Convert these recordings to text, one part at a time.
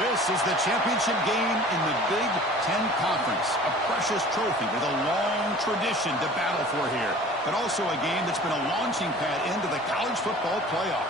This is the championship game in the Big Ten Conference. A precious trophy with a long tradition to battle for here. But also a game that's been a launching pad into the college football playoff.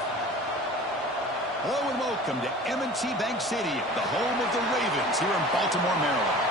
Hello and welcome to M&T Bank Stadium, the home of the Ravens here in Baltimore, Maryland.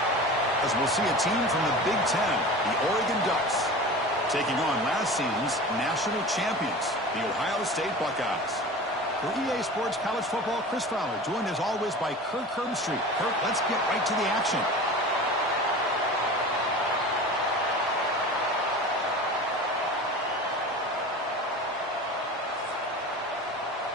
As we'll see a team from the Big Ten, the Oregon Ducks, taking on last season's national champions, the Ohio State Buckeyes. For EA Sports College Football, Chris Fowler, joined as always by Kirk Herbstreit. Kirk, let's get right to the action.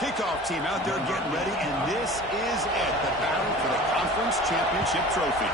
Kickoff team out there getting ready, and this is it, the battle for the conference championship trophy.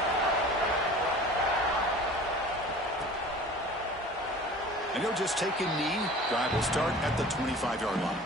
And he'll just take a knee. Drive will start at the 25-yard line.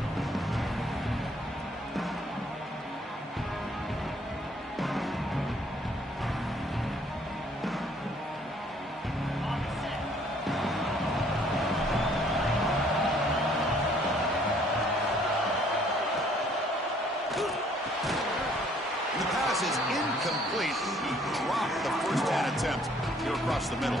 Is incomplete. He dropped the first down attempt here across the middle.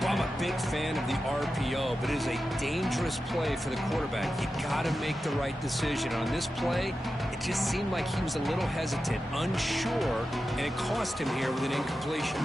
Well, I'm a big fan of the RPO, but it is a dangerous play for the quarterback. You got to make the right decision. On this play, it just seemed like he was a little hesitant, unsure, and it cost him here with an incompletion.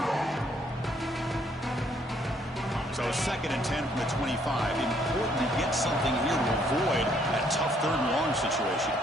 So 2nd and 10 from the 25. Important to get something here to avoid that tough 3rd and long situation.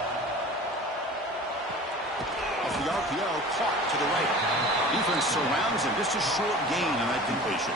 The RPO caught to the right. Defense surrounds him. Just a short gain on that completion.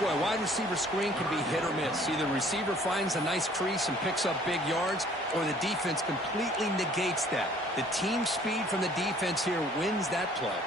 Boy, a wide receiver screen can be hit or miss. Either the receiver finds a nice crease and picks up big yards, or the defense completely negates that. The team speed from the defense here wins that play.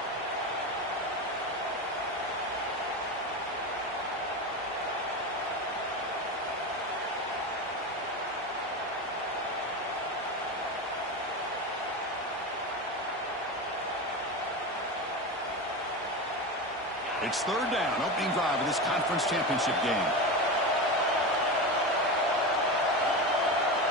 It's 3rd down, opening drive of this conference championship game.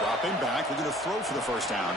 Dropping back, looking to throw for the first down.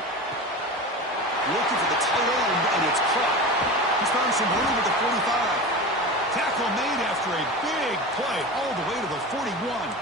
Looking for the tight end, and it's caught. He's found some room at the 45. Tackle made after a big play all the way to the 41.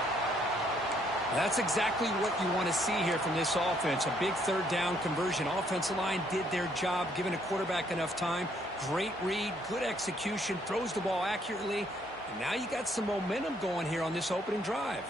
That's exactly what you want to see here from this offense. A big 3rd down conversion. Offensive line did their job, giving a quarterback enough time. Great read, good execution, throws the ball accurately. And now you got some momentum going here on this opening drive.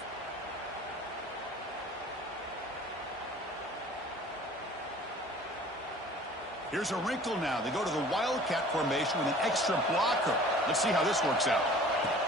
Here's a wrinkle now. They go to the Wildcat formation with an extra blocker. Let's see how this works out.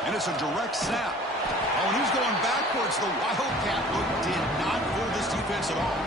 And it's a direct snap. Oh, and he's going backwards. The Wildcat look did not fool this defense at all.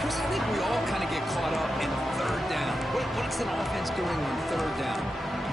Chris, I think we all kind of get caught up in 3rd down. What's an offense doing on 3rd down?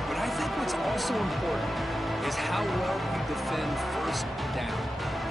But I think what's also important is how well you defend 1st down.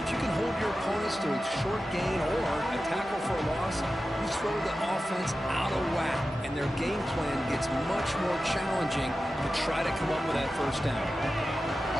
If you can hold your opponents to a short gain or a tackle for a loss, you throw the offense out of whack, and their game plan gets much more challenging to try to come up with that 1st down.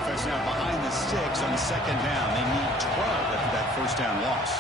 Offense now behind the sticks on 2nd down. They need 12 after that 1st down loss.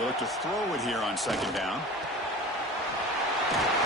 They look to throw it here on 2nd down.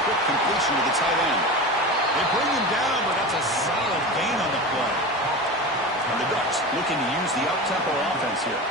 Quick completion to the tight end. They bring him down, but that's a solid gain on the play. And the Ducks looking to use the up-tempo offense here.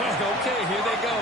Okay, here they go.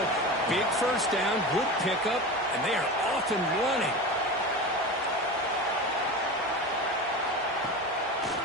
Big 1st down, good pickup, and they are off and running.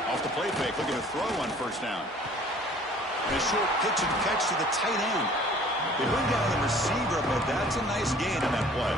Off the play fake, looking to throw on 1st down. And a short pitch and catch to the tight end. They bring down the receiver, but that's a nice gain on that play.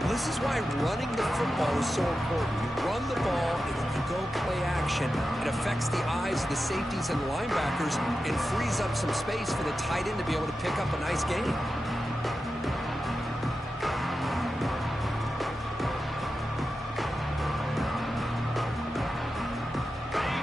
Well, this is why running the football is so important. You run the ball, and then you go play action. It affects the eyes of the safeties and the linebackers and frees up some space for the tight end to be able to pick up a nice gain.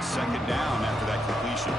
Second down after that completion.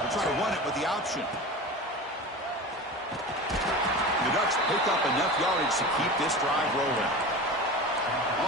We'll try to run it with the option. The Ducks pick up enough yardage to keep this drive rolling.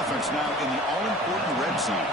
Offense now in the all-important red zone.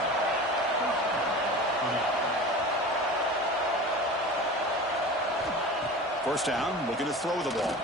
First down, looking to throw the ball.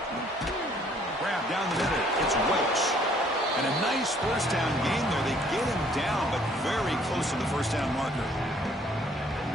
Grab down the middle. It's Welch. And a nice first down gain there. They get him down, but very close to the first down marker.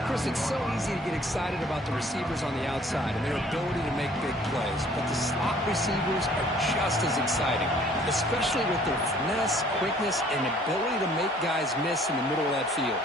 Chris, it's so easy to get excited about the receivers on the outside and their ability to make big plays, but the slot receivers are just as exciting, especially with their finesse, quickness, and ability to make guys miss in the middle of that field.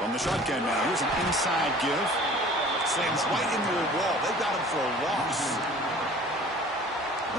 From the shotgun now, here's an inside give. Slams right into a wall. They got him for a loss.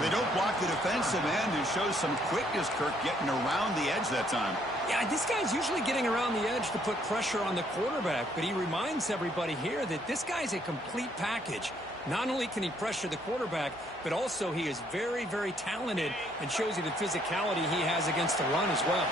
They don't block the defensive end, who shows some quickness, Kirk, getting around the edge that time. Yeah, this guy's usually getting around the edge to put pressure on the quarterback, but he reminds everybody here that this guy's a complete package. Not only can he pressure the quarterback, but also he is very, very talented and shows you the physicality he has against the run as well.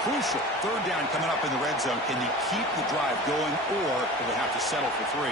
Crucial. Third down coming up in the red zone. Can he keep the drive going, or will they have to settle for 3?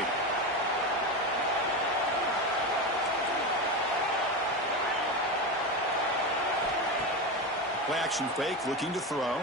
Play action fake, looking to throw.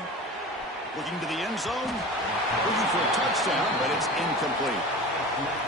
Looking to the end zone. Looking for a touchdown, but it's incomplete.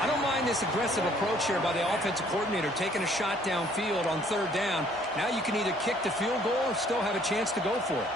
I don't mind this aggressive approach here by the offensive coordinator, taking a shot downfield on third down. Now you can either kick the field goal or still have a chance to go for it.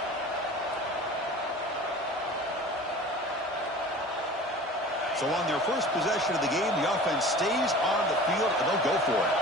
So on their first possession of the game, the offense stays on the field, and they'll go for it.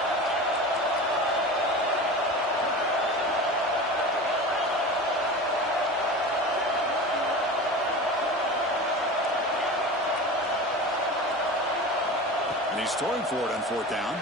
And he's throwing for it on fourth down.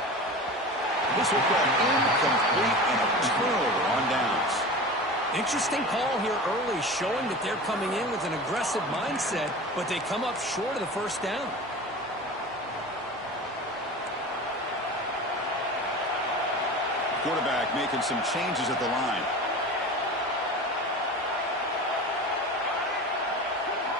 This will go incomplete and a turnover on downs. Interesting call here early, showing that they're coming in with an aggressive mindset, but they come up short of the first down. Quarterback making some changes at the line.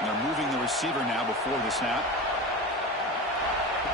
And they're moving the receiver now before the snap.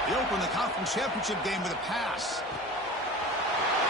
They open the conference championship game with a pass.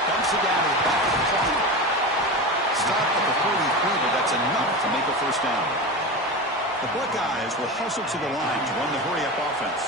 Dumps it down to the back of the corner. Stop at the 43, but that's enough to make a first down. The Buckeyes will hustle to the line to run the hurry-up offense.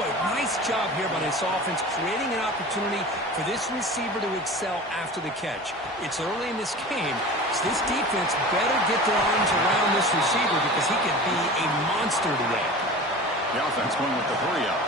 Boy, nice job here by this offense, creating an opportunity for this receiver to excel after the catch. It's early in this game, so this defense better get their arms around this receiver because he could be a monster today. The offense going with the hurry-up.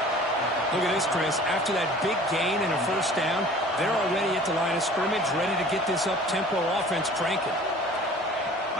Look at this, Chris. After that big gain and a first down, they're already at the line of scrimmage, ready to get this up-tempo offense cranking.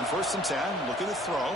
On 1st and 10, looking to throw.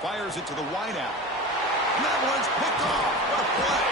Fires it to the wideout. And that one's picked off. What a play.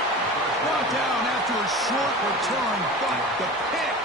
Brought down after a short return, but the pick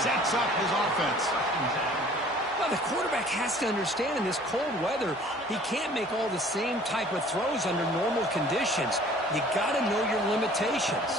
sets up his offense. Well, the quarterback has to understand in this cold weather, he can't make all the same type of throws under normal conditions. You got to know your limitations.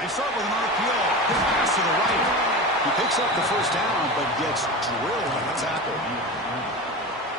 They start with an RPO. His pass to the right. He picks up the first down, but gets drilled on the tackle.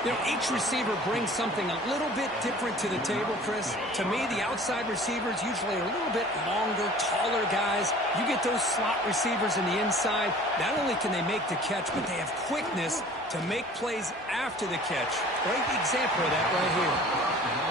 You know, each receiver brings something a little bit different to the table, Chris. To me, the outside receivers usually are a little bit longer, taller guys. You get those slot receivers in the inside, not only can they make the catch, but they have quickness to make plays after the catch. Great example of that right here.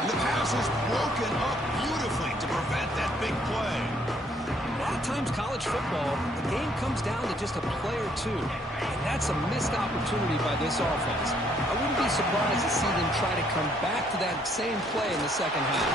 And the pass is broken up beautifully to prevent that big play. A lot of times college football, the game comes down to just a play or two. And that's a missed opportunity by this offense. I wouldn't be surprised to see them try to come back to that same play in the second half.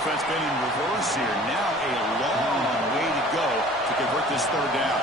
Offense been in reverse here. Now a long way to go to convert this third down.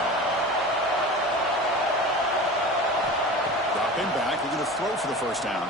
Dropping back, we're going to throw for the first down.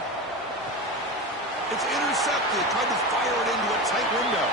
It's intercepted. Tried to fire it into a tight window.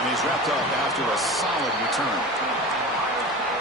And he's wrapped up after a solid return.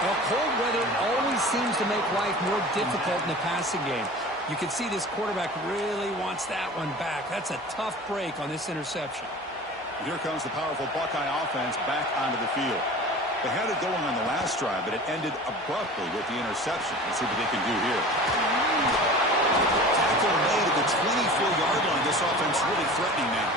Well, cold weather always seems to make life more difficult in the passing game. You can see this quarterback really wants that one back. That's a tough break on this interception. Here comes the powerful Buckeye offense back onto the field. They had it going on the last drive, but it ended abruptly with the interception. Let's see what they can do here. Tackle made at the 24-yard line. This offense really threatening now.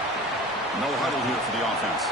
No huddle here for the offense.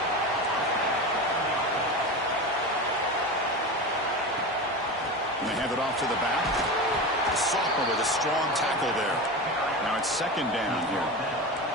And they hand it off to the back. The sophomore with a strong tackle there. Now it's second down here.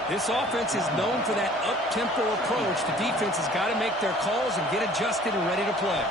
This offense is known for that up-tempo approach. The defense has got to make their calls and get adjusted and ready to play.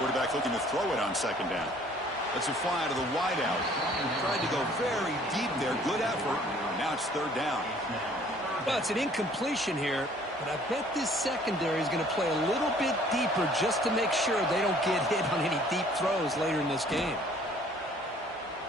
Quarterback looking to throw it on second down. Let's it fly to the wideout. Tried to go very deep there. Good effort. Now it's third down. Well, it's an incompletion here, but I bet this secondary is going to play a little bit deeper just to make sure they don't get hit on any deep throws later in this game.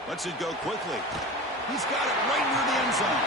Lets it go quickly. He's got it right near the end zone.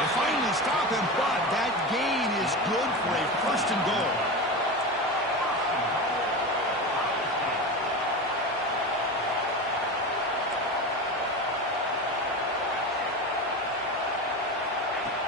They finally stop him, but that gain is good for a first and goal.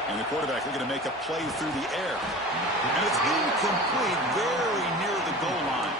And the quarterback looking to make a play through the air. And it's incomplete, very near the goal line.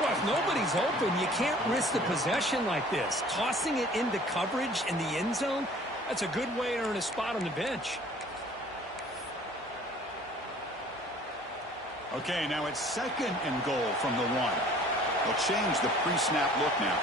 Well, if nobody's open, you can't risk the possession like this. Tossing it into coverage in the end zone, that's a good way to earn a spot on the bench. Okay, now it's second and goal from the one. They'll change the pre-snap look now.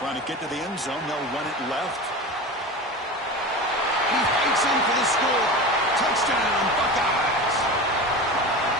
Trying to get to the end zone. They'll run it left. He fights in for the score. Touchdown, Buckeyes.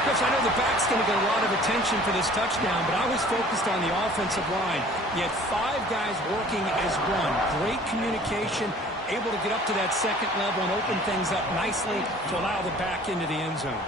Chris, I know the back's going to get a lot of attention for this touchdown, but I was focused on the offensive line. You had 5 guys working as one. Great communication, able to get up to that second level and open things up nicely to allow the back into the end zone.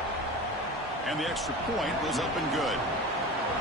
And the extra point was up and good.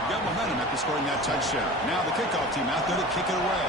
Got momentum after scoring that touchdown. Now the kickoff team out there to kick it away.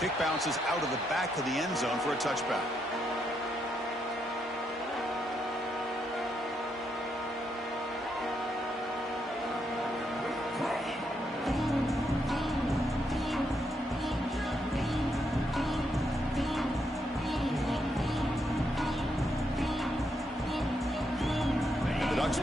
Kick bounces out of the back of the end zone for a touchback.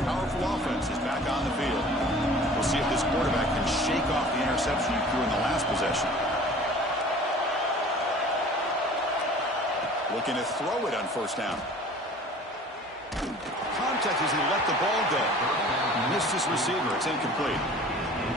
Powerful offense is back on the field. We'll see if this quarterback can shake off the interception he threw in the last possession. Looking to throw it on first down. Contact as he let the ball go. Missed his receiver. It's incomplete.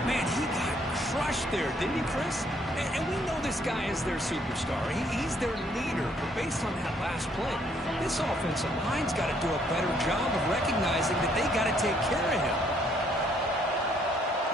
Man, he got crushed there, didn't he, Chris? And we know this guy is their superstar. He's their leader. But based on that last play, this offensive line's got to do a better job of recognizing that they got to take care of him.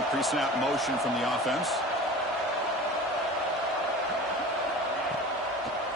The pre-snap motion from the offense.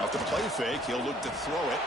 Off the play fake, he'll look to throw it.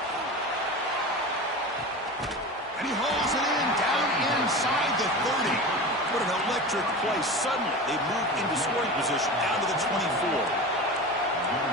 And he hauls it in, down inside the 30. What an electric play. Suddenly, they move into scoring position down to the 24.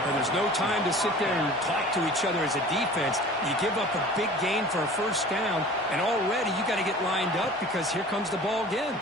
And there's no time to sit there and talk to each other as a defense. You give up a big gain for a first down, and already you got to get lined up because here comes the ball again.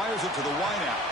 Fires it to the wideout.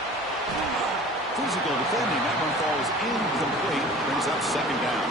Physical defending. That one falls incomplete. Brings up second down.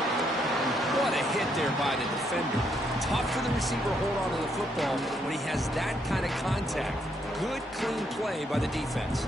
What a hit there by the defender. Tough for the receiver to hold on to the football when he has that kind of contact. Good, clean play by the defense.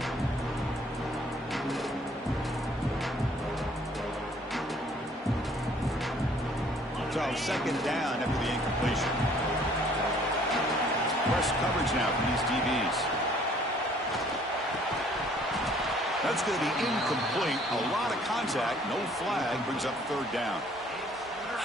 So second down after the incompletion. Press coverage now from these DBs. That's going to be incomplete. A lot of contact. No flag. Brings up third down.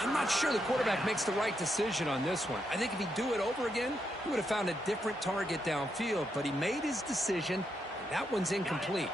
I'm not sure the quarterback makes the right decision on this one. I think if he'd do it over again, he would have found a different target downfield, but he made his decision, and that one's incomplete.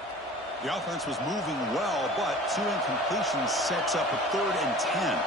The offense was moving well, but 2 incompletions sets up a 3rd and 10.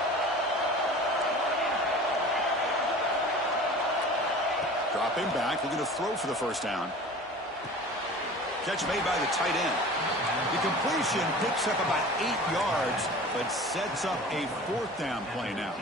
Dropping back, looking to throw for the first down. Catch made by the tight end. The completion picks up about 8 yards, but sets up a 4th down play now.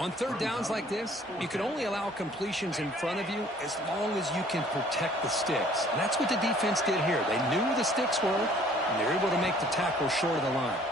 On 3rd downs like this, you can only allow completions in front of you as long as you can protect the sticks. And that's what the defense did here. They knew where the sticks were, and they're able to make the tackle short of the line.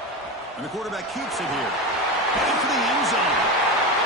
And the quarterback keeps it here. Heading for the end zone.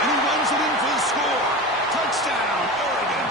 And he runs it in for the score. Touchdown, Oregon.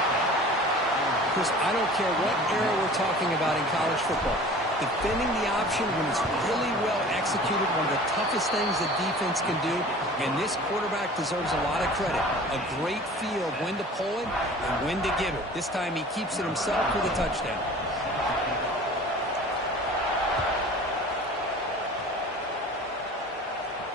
Chris, I don't care what era we're talking about in college football. Defending the option when it's really well executed, one of the toughest things the defense can do, and this quarterback deserves a lot of credit. A great feel of when to pull it and when to give it. This time he keeps it himself with a touchdown.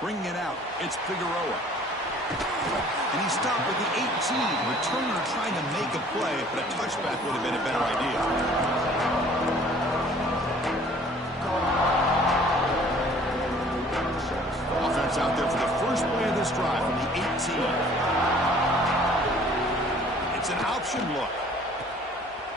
Bringing it out, it's Figueroa. And he stopped with the 18. Returner trying to make a play, but a touchback would have been a better idea. Offense out there for the first play of this drive from the 18. It's an option look.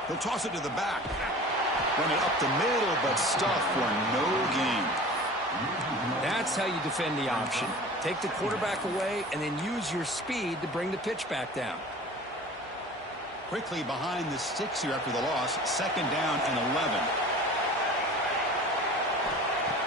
He'll toss it to the back. Run it up the middle, but stuffed for no gain. That's how you defend the option. Take the quarterback away and then use your speed to bring the pitch back down. Quickly behind the sticks here after the loss. 2nd down and 11.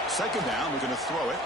2nd down, we're going to throw it.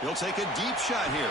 He'll take a deep shot here.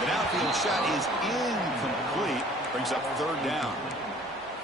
The downfield shot is incomplete. Brings up 3rd down.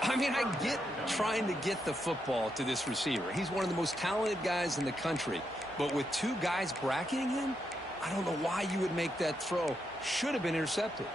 I mean, I get trying to get the football to this receiver. He's one of the most talented guys in the country. But with 2 guys bracketing him, I don't know why you would make that throw. Should have been intercepted.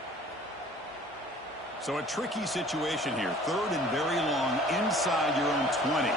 So a tricky situation here. 3rd and very long inside your own 20.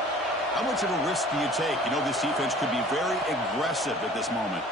How much of a risk do you take? You know this defense could be very aggressive at this moment.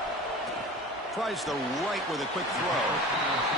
Tries the right with a quick throw.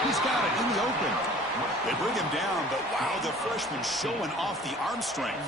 He's got it in the open. They bring him down, but wow, the freshman showing off the arm strength.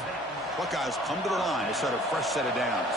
Buckeyes come to the line to start a fresh set of downs.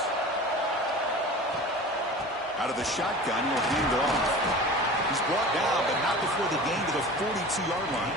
Out of the shotgun, he'll hand it off. He's brought down, but not before the gain to the 42-yard line.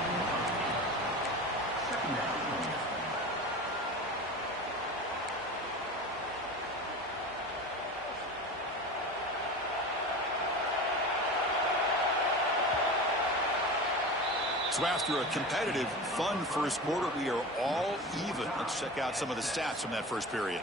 So after a competitive, fun first quarter, we are all even. Let's check out some of the stats from that first period.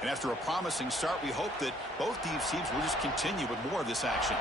And after a promising start, we hope that both these teams will just continue with more of this action.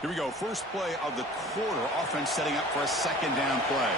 Here we go. First play of the quarter. Offense setting up for a 2nd down play.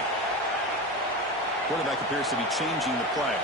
Quarterback appears to be changing the play.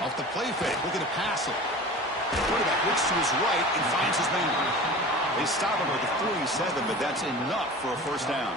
Off the play fake. Looking to pass it. Quarterback looks to his right and finds his man. They stop him at the 47, but that's enough for a 1st down.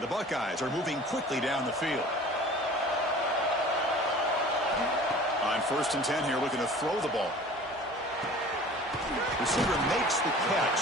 The Buckeyes are moving quickly down the field. On 1st and 10 here, looking to throw the ball. Receiver makes the catch.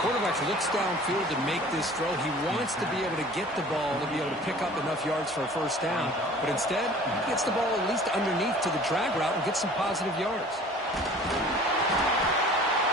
Quarterback looks downfield to make this throw. He wants to be able to get the ball to be able to pick up enough yards for a 1st down. But instead, he gets the ball at least underneath to the drag route and gets some positive yards.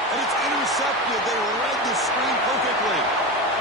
And it's intercepted. They read the screen perfectly.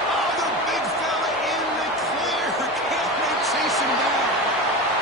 Oh, the big fella in the clear. Can't they chase him down?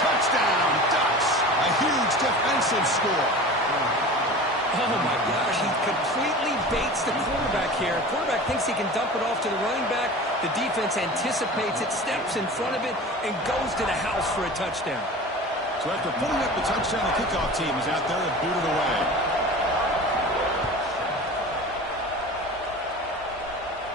Touchdown, Ducks. A huge defensive score. Oh, my gosh, he completely baits the quarterback here. The quarterback thinks he can dump it off to the running back. The defense anticipates it, steps in front of it, and goes to the house for a touchdown. So after putting up the touchdown, the kickoff team is out there to boot it away.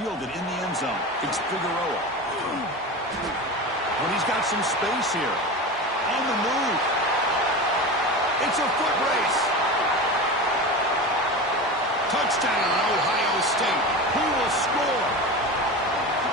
Fielded in the end zone. It's Figueroa. But he's got some space here. On the move. It's a foot race. Touchdown, Ohio State. Who will score?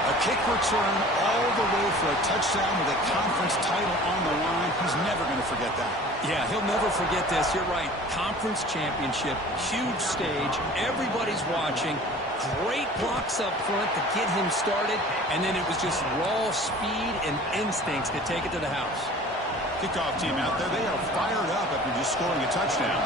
A kick return all the way for a touchdown with a conference title on the line. He's never going to forget that. Yeah, he'll never forget this. You're right. Conference championship, huge stage. Everybody's watching. Great blocks up front to get him started, and then it was just raw speed and instincts to take it to the house. Kickoff team out there. They are fired up after just scoring a touchdown.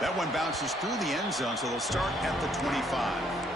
That one bounces through the end zone, so they'll start at the 25.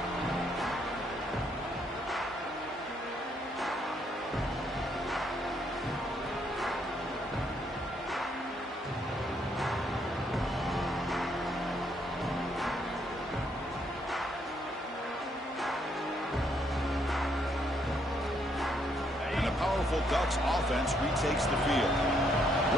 Ducks offense retakes the field.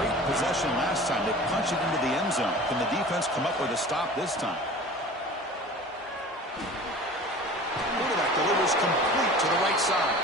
Great possession last time. They punch it into the end zone. Can the defense come up with a stop this time? Quarterback delivers complete to the right side.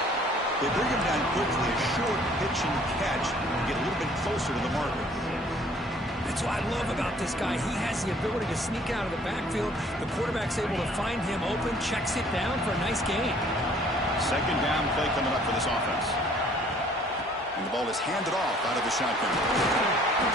They bring him down quickly. A short pitch and catch to get a little bit closer to the marker. That's what I love about this guy. He has the ability to sneak out of the backfield. The quarterback's able to find him open, checks it down for a nice gain. Second down play coming up for this offense. And the ball is handed off out of the shotgun.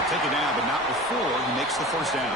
Take it down, but not before he makes the first down.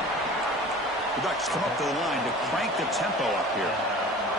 The Ducks come up to the line to crank the tempo up here.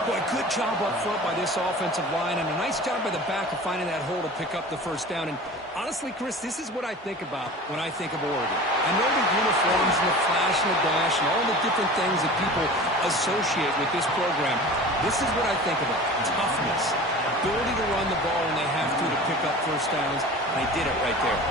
Boy, good job up front by this offensive line, and a nice job by the back of finding that hole to pick up the first down. And honestly, Chris, this is what I think about when I think of Oregon. I know the uniforms and the flash and the dash and all the different things that people associate with this program. This is what I think about. Toughness. Ability to run the ball when they have to pick up first downs. And they did it right there.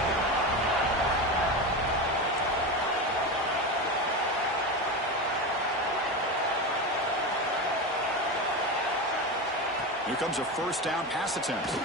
Here comes a first down pass attempt. Oh,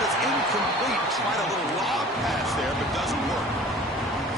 it's incomplete. Tried a little lob pass there, but doesn't work.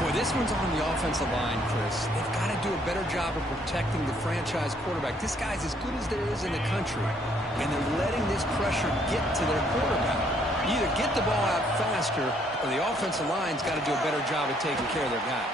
Boy, this one's on the offensive line, Chris. They've got to do a better job of protecting the franchise quarterback. This guy's as good as there is in the country, and they're letting this pressure get to their quarterback. Either get the ball out faster, or the offensive line's got to do a better job of taking care of their guy.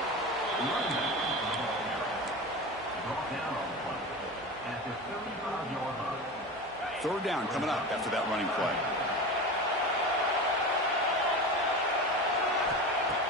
Third down coming up after that running play.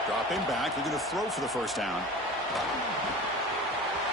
Dropping back, they're going to throw for the first down.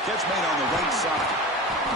Catch made on the right side.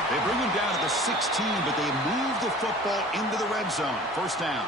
They bring him down to the 16, but they move the football into the red zone. First down.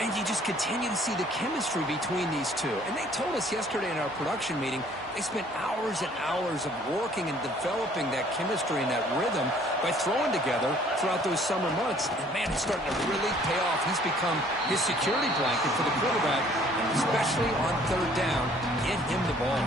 And you just continue to see the chemistry between these two. And they told us yesterday in our production meeting, they spent hours and hours of working and developing that chemistry and that rhythm by throwing together throughout those summer months. And, man, it's starting to really pay off. He's become his security blanket for the quarterback, and especially on third down, get him the ball.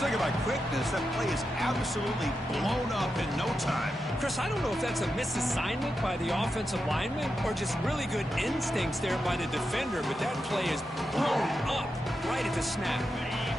Talk about quickness. That play is absolutely blown up in no time. Chris, I don't know if that's a misassignment by the offensive lineman or just really good instincts there by the defender, but that play is blown up right at the snap.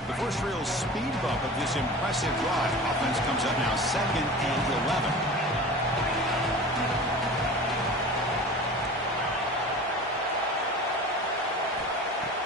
The first real speed bump of this impressive drive. Offense comes up now 2nd and 11.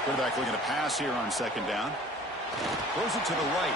Quarterback looking to pass here on second down. Throws it to the right.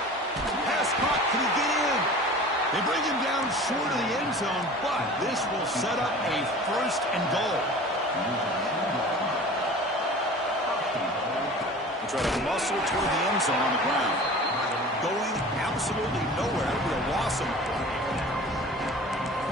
Pass caught. Can he get in? They bring him down short of the end zone, but this will set up a first and goal. They try to muscle toward the end zone on the ground. Going absolutely nowhere. It'll be a loss of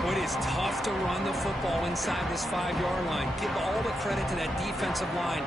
It is tough to run the football inside this 5-yard line. Give all the credit to that defensive line,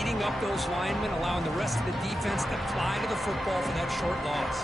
eating up those linemen, allowing the rest of the defense to fly to the football for that short loss.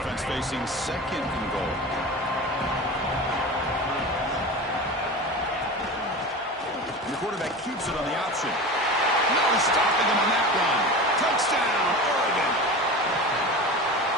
Offense facing second and goal. And the quarterback keeps it on the option. No stopping him on that run. Touchdown, Oregon.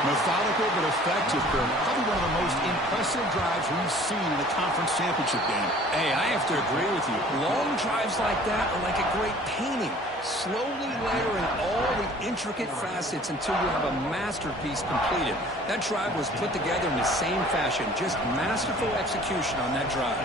Methodical but effective, Bill. Probably one of the most impressive drives we've seen in a conference championship game. Hey, I have to agree with you. Long drives like that are like a great painting. Slowly layering all the intricate facets until you have a masterpiece completed. That drive was put together in the same fashion. Just masterful execution on that drive.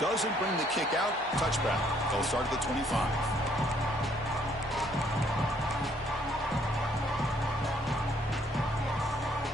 Doesn't bring the kick out. Touchback. They'll start at the 25.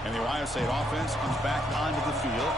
And the Ohio State offense comes back onto the field.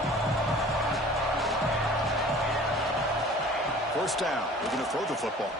First down. They're going to throw the football.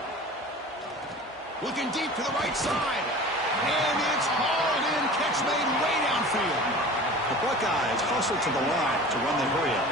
Looking deep to the right side. And it's hauled in. Catch made way downfield. The Buckeyes hustle to the line to run the hurry up.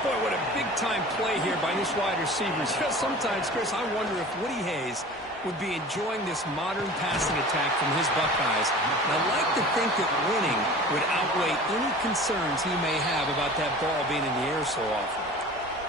Boy, what a big-time play here by this wide receiver. Sometimes, Chris, I wonder if Woody Hayes would be enjoying this modern passing attack from his Buckeyes. And I'd like to think that winning would outweigh any concerns he may have about that ball being in the air so often.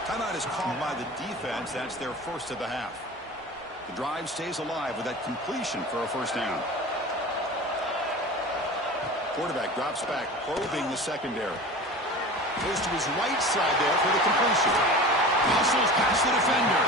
Timeout is called by the defense. That's their first of the half. The drive stays alive with that completion for a first down. Quarterback drops back, probing the secondary. Goes to his right side there for the completion. Hustles past the defender.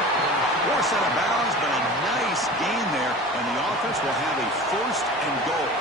Forced out of bounds, but a nice gain there, and the offense will have a first and goal.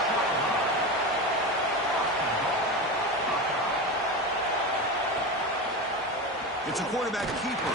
It's a quarterback keeper.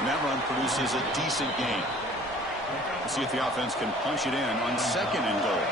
And that run produces a decent gain. Let's see if the offense can punch it in on second and goal.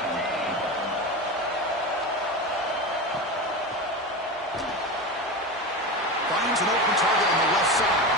Finds an open target on the left side.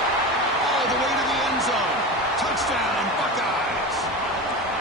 All the way to the end zone. Touchdown, Buckeyes.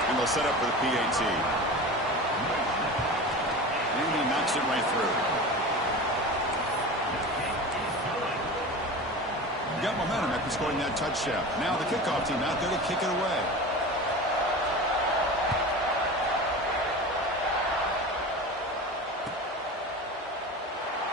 And they'll set up for the PAT. And he knocks it right through. Got momentum after scoring that touchdown. Now the kickoff team out there to kick it away.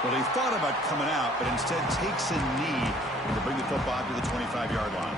Well, he thought about coming out, but instead takes a knee to bring the football to the 25-yard line.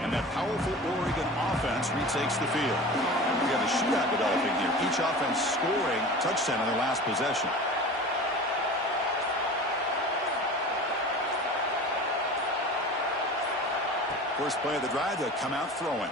And that powerful Oregon offense retakes the field. We have a shootout developing here. Each offense scoring a touchdown on their last possession. First play of the drive, they'll come out throwing.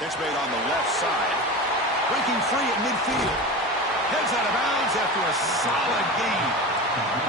Catch made on the left side. Breaking free at midfield. Heads out of bounds after a solid gain.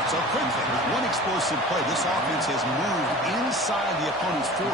So quickly, with one explosive play, this offense has moved inside the opponent's 40.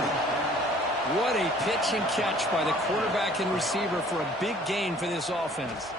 What a pitch and catch by the quarterback and receiver for a big gain for this offense.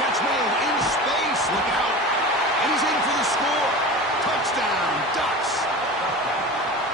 Catch made in space. Look out. And he's in for the score. Touchdown, Ducks.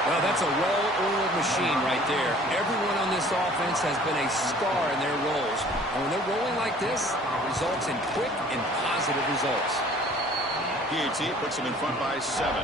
Well, that's a well-oiled machine right there. Everyone on this offense has been a star in their roles. And when they're rolling like this, it results in quick and positive results. PAT puts them in front by 7.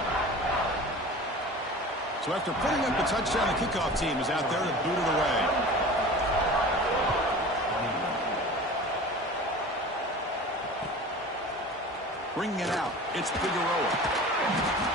So after putting up the touchdown, the kickoff team is out there to boot it away. Bringing it out, it's Figueroa.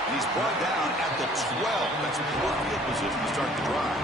And he's brought down at the 12. That's poor field position to start the drive.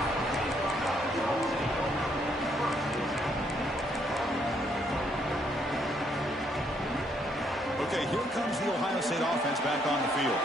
Okay, here comes the Ohio State offense back on the field.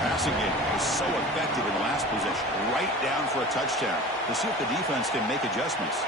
Passing game was so effective in the last possession. Right down for a touchdown. To see if the defense can make adjustments.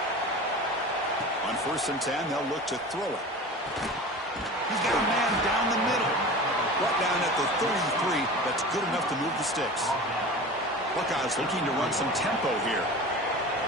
On 1st and 10, they'll look to throw it. He's got a man down the middle. Right down at the 33. That's good enough to move the sticks. Buckeyes looking to run some tempo here.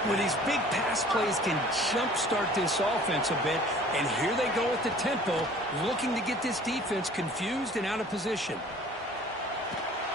Well, these big pass plays can jumpstart this offense a bit. And here they go with the tempo, looking to get this defense confused and out of position.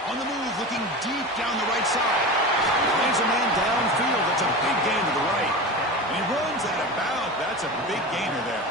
On the move, looking deep down the right side. Finds a man downfield. That's a big gain to the right. And he runs out of bounds. That's a big gainer there.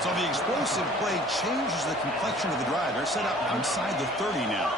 So the explosive play changes the complexion of the drive. They're set up outside the 30 now.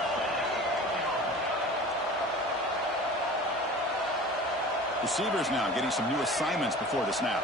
Receivers now getting some new assignments before the snap.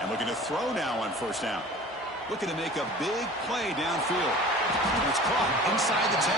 And looking to throw now on 1st down. Looking to make a big play downfield. And it's caught inside the 10.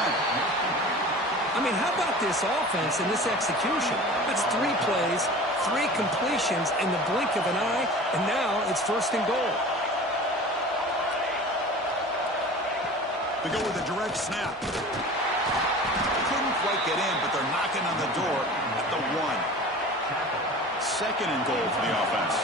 I mean, how about this offense and this execution? That's 3 plays, 3 completions in the blink of an eye, and now it's 1st and goal. They go with a direct snap. Couldn't quite get in, but they're knocking on the door at the 1. Second and goal for the offense.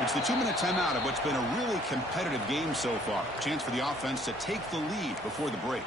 It's the 2-minute timeout of what's been a really competitive game so far. Chance for the offense to take the lead before the break.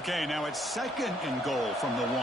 Okay, now it's second and goal from the 1.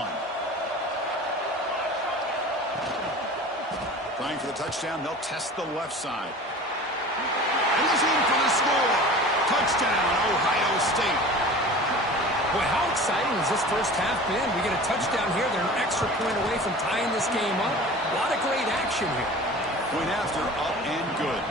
Trying for the touchdown. They'll test the left side. And he's in for the score. Touchdown, Ohio State. Boy, how exciting has this first half been? We get a touchdown here. They're an extra point away from tying this game up. A lot of great action here. Point after, up and good.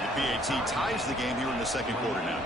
The BAT ties the game here in the second quarter now.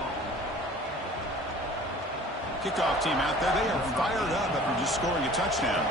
Kickoff team out there. They are fired up after just scoring a touchdown.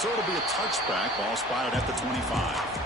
So it'll be a touchback. Ball spotted at the 25.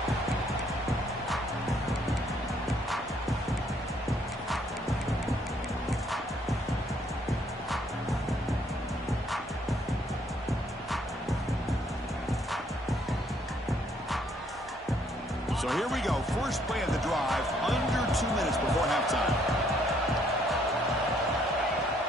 So here we go. First play of the drive, under 2 minutes before halftime.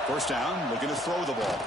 First down, looking to throw the ball.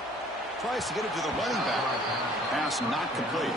Tries to get it to the running back. Pass not complete.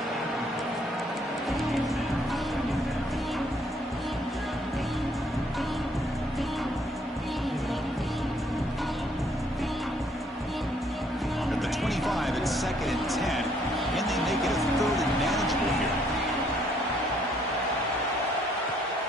At the 25, it's second and 10, and they make it a third and manageable here.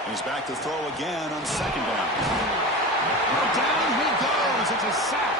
He's back to throw again on second down. Down he goes. It's a sack.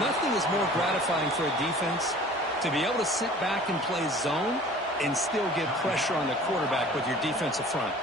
Nothing is more gratifying for a defense to be able to sit back and play zone and still get pressure on the quarterback with your defensive front.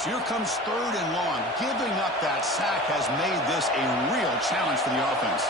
So here comes third and long. Giving up that sack has made this a real challenge for the offense.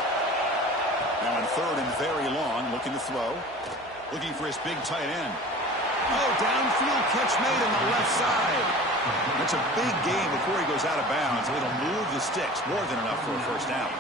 Now in third and very long, looking to throw. Looking for his big tight end. Oh, downfield catch made on the left side. That's a big gain before he goes out of bounds. It'll move the sticks, more than enough for a first down.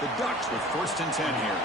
The Ducks with first and 10 here.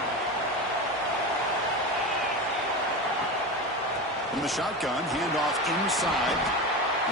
From the shotgun, handoff inside.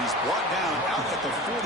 He's brought down out at the 46.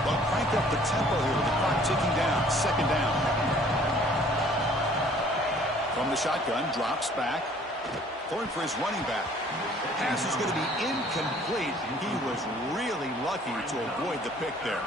They'll crank up the tempo here with the clock ticking down. Second down. From the shotgun, drops back. Throwing for his running back. Pass is going to be incomplete. He was really lucky to avoid the pick there.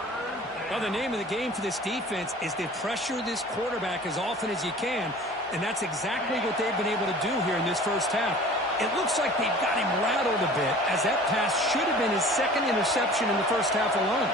Well, the name of the game for this defense is to pressure this quarterback as often as you can, and that's exactly what they've been able to do here in this first half. It looks like they've got him rattled a bit, as that pass should have been his second interception in the first half alone.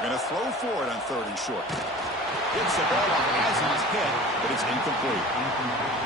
Going to throw for it on third and short. Gets the ball off as he's hit, but it's incomplete.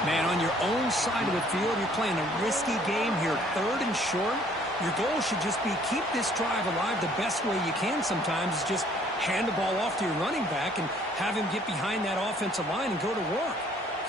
Man, on your own side of the field, you're playing a risky game here. Third and short, your goal should just be keep this drive alive the best way you can sometimes is just hand the ball off to your running back and have him get behind that offensive line and go to work.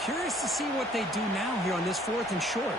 Curious to see what they do now here on this fourth and short.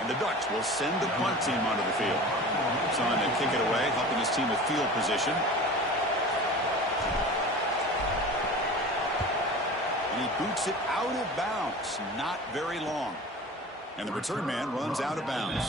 And the Ducks will send the punt team onto the field. It's on to kick it away, helping his team with field position. And he boots it out of bounds. Not very long. And the return man runs out of bounds.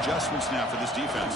Adjustments now for this defense.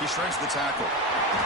He shreds the tackle.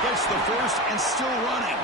Gets the first and still running.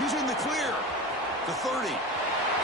He's in the clear. The 30.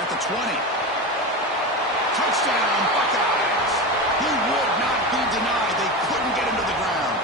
At the 20. Touchdown, Buckeyes. He would not be denied. They couldn't get him to the ground.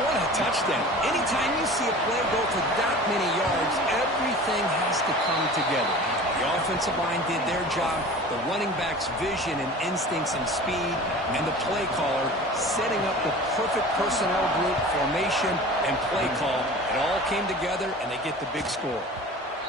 What a touchdown. Anytime you see a play go for that many yards, everything has to come together. The offensive line did their job, the running back's vision and instincts and speed, and the play caller setting up the perfect personnel group, formation, and play call. It all came together, and they get the big score.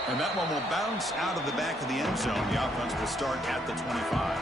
And that one will bounce out of the back of the end zone. The offense will start at the 25.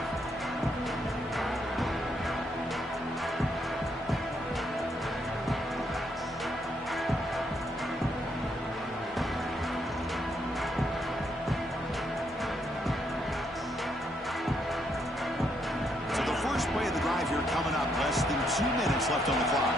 Coming up, less than 2 minutes left on the clock.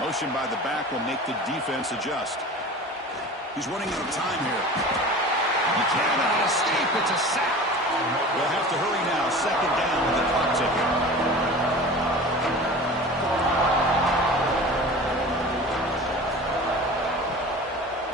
Motion by the back will make the defense adjust. He's running out of time here. He cannot escape. It's a sack. They'll have to hurry now. Second down with the clock ticking.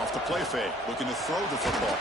Off the play fake, looking to throw the football.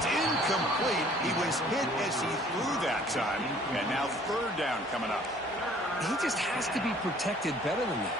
It's incomplete. He was hit as he threw that time. And now third down coming up. He just has to be protected better than that.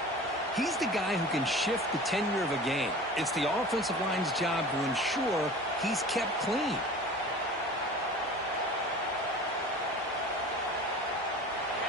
He's the guy who can shift the tenure of a game. It's the offensive line's job to ensure he's kept clean.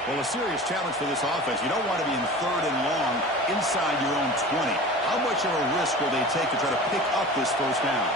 Well, a serious challenge for this offense. You don't want to be in third and long inside your own 20. How much of a risk will they take to try to pick up this first down?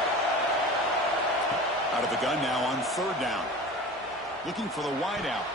Out of the gun now on third down. Looking for the wide out.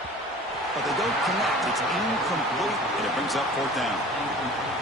But they don't connect. It's incomplete, and it brings up fourth down.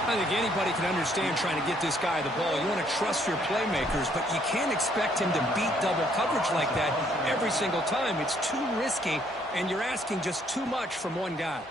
I think anybody can understand trying to get this guy the ball. You want to trust your playmakers, but you can't expect him to beat double coverage like that every single time. It's too risky, and you're asking just too much from one guy.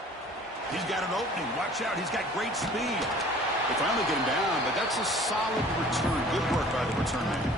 He's got an opening. Watch out. He's got great speed. They finally get him down, but that's a solid return. Good work by the return man.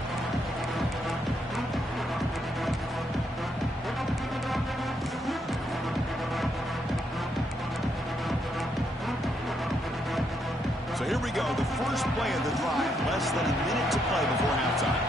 So here we go, the first play of the drive, less than a minute to play before halftime.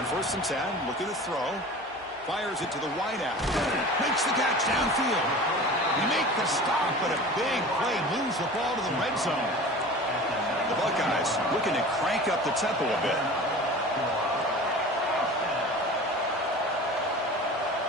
On 1st and 10, looking to throw. Fires it to the wide out. Makes the catch downfield. He makes the stop, but a big play moves the ball to the red zone. The Buckeyes looking to crank up the tempo a bit.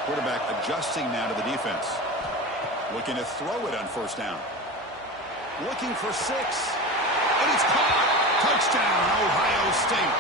Quarterback adjusting now to the defense. Looking to throw it on 1st down. Looking for 6. And it's caught. Touchdown, Ohio State.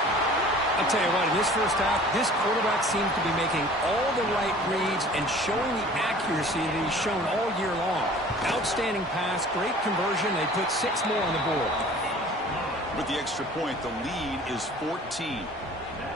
I'll tell you what, in this first half, this quarterback seems to be making all the right reads and showing the accuracy that he's shown all year long. Outstanding pass, great conversion. They put 6 more on the board. With the extra point, the lead is 14.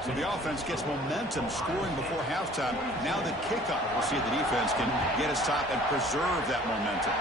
So the offense gets momentum scoring before halftime. Now the kickoff. We'll see if the defense can get a stop and preserve that momentum.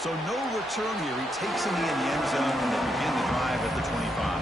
So no return here. He takes him in the end zone, and they begin the drive at the 25.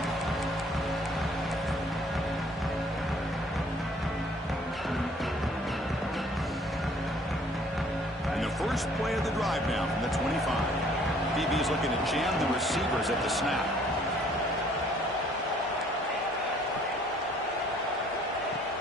And the first play of the drive now from the 25. DB is looking to jam the receivers at the snap.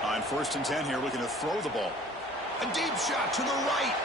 On 1st and 10 here, looking to throw the ball. A deep shot to the right.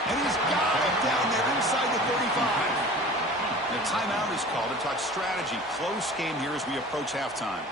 And he's got it down there inside the 35. And a timeout is called to talk strategy. Close game here as we approach halftime.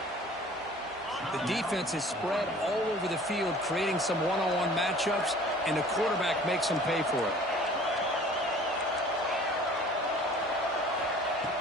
The defense is spread all over the field, creating some one-on-one matchups, and the quarterback makes them pay for it.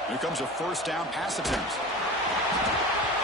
Here comes a 1st down pass attempt.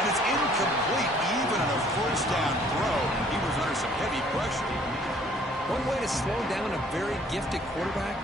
And it's incomplete, even on a 1st down throw. He was under some heavy pressure. One way to slow down a very gifted quarterback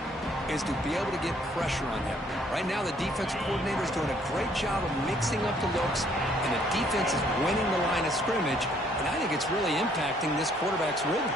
is to be able to get pressure on him. Right now, the defense coordinator is doing a great job of mixing up the looks, and the defense is winning the line of scrimmage, and I think it's really impacting this quarterback's rhythm.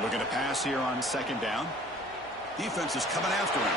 Looking to pass here on 2nd down. Defense is coming after him.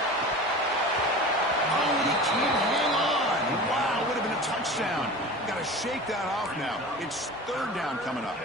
Oh, and he can't hang on. Wow, would have been a touchdown. Got to shake that off now. It's third down coming up.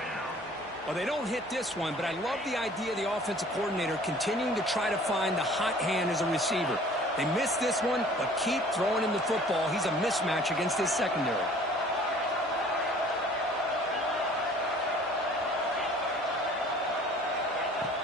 Well, they don't hit this one, but I love the idea of the offensive coordinator continuing to try to find the hot hand as a receiver. They missed this one, but keep throwing him the football. He's a mismatch against his secondary.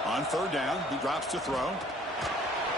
On third down, he drops to throw.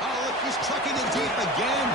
Oh, look, he's trucking it deep again.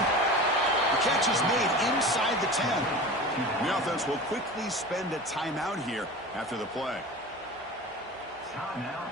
The catch is made inside the 10. The offense will quickly spend a timeout here after the play. Timeout.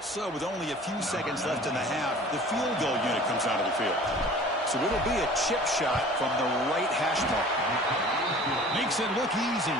So with only a few seconds left in the half, the field goal unit comes out of the field. So it'll be a chip shot from the right hash mark. Makes it look easy.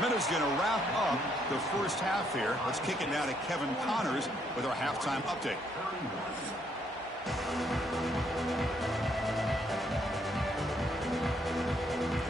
Minutes going to wrap up the first half here. Let's kick it now to Kevin Connors with our halftime update.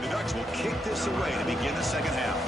The Ducks will kick this away to begin the second half.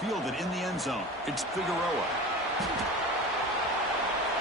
Fielded in the end zone. It's Figueroa.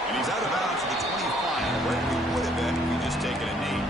And he's out of bounds at the 25, where he would have been if he just taken a knee.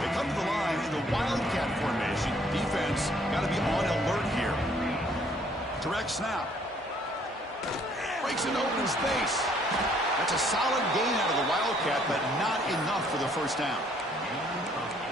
They come to the line in the Wildcat formation. Defense got to be on alert here. Direct snap. Breaks into open space. That's a solid gain out of the Wildcat, but not enough for the first down.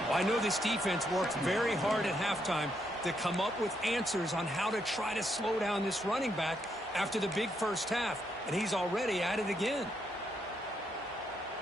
Well, I know this defense worked very hard at halftime to come up with answers on how to try to slow down this running back after the big first half, and he's already at it again.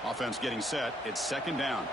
Offense getting set. It's second down.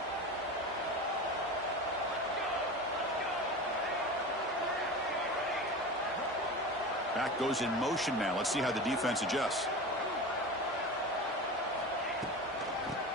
Back goes in motion now. Let's see how the defense adjusts.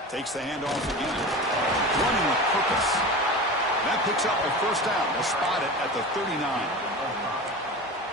Takes the handoff again. Running with purpose. That picks up the first down. They'll spot it at the 39.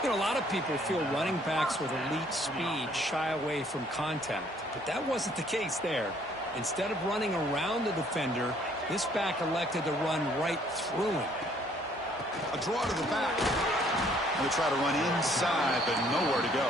You know, a lot of people feel running backs with elite speed shy away from contact, but that wasn't the case there. Instead of running around the defender, this back elected to run right through him. A draw to the back. And they try to run inside, but nowhere to go.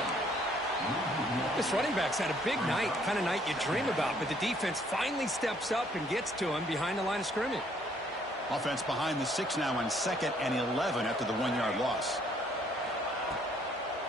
This running back's had a big night, kind of night you dream about, but the defense finally steps up and gets to him behind the line of scrimmage. Offense behind the 6 now on 2nd and 11 after the 1-yard loss.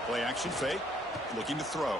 Play action fake, looking to throw.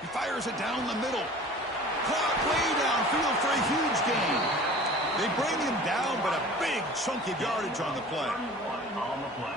He fires it down the middle. Caught way downfield for a huge gain. They bring him down, but a big chunk of yardage on the play.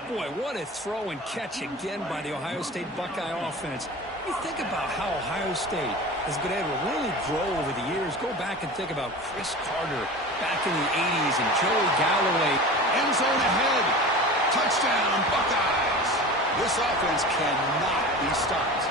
Boy, what a throw and catch again by the Ohio State Buckeye offense. You think about how Ohio State has been able to really grow over the years. Go back and think about Chris Carter back in the 80s and Joey Galloway. End zone ahead. Touchdown, Buckeyes. This offense cannot be stopped.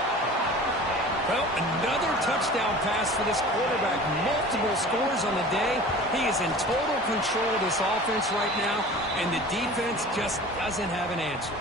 Well, another touchdown pass for this quarterback. Multiple scores on the day. He is in total control of this offense right now, and the defense just doesn't have an answer.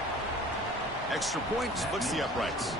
Extra point splits the uprights.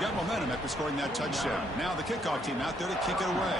Got momentum after scoring that touchdown. Now the kickoff team out there to kick it away.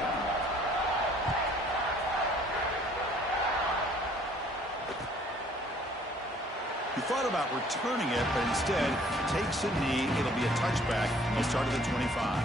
He thought about returning it, but instead takes a knee. It'll be a touchback. He'll start at the 25.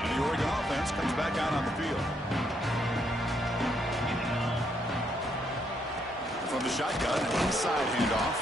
And the Oregon offense comes back out on the field. From the shotgun, an inside handoff.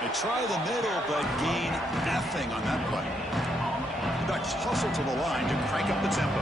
They try the middle, but gain nothing on that play. The Ducks hustle to the line to crank up the tempo.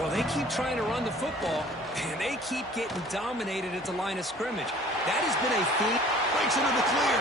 Well, they keep trying to run the football, and they keep getting dominated at the line of scrimmage. That has been a theme. Breaks into the clear.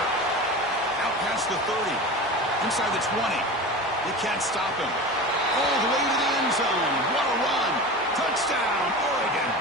Out past the 30. Inside the 20. They can't stop him. All the way to the end zone. What a run. Touchdown, Oregon.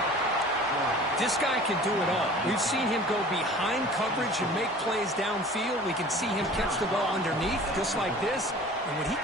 This guy can do it all. We've seen him go behind coverage and make plays downfield. We can see him catch the ball underneath, just like this. And when he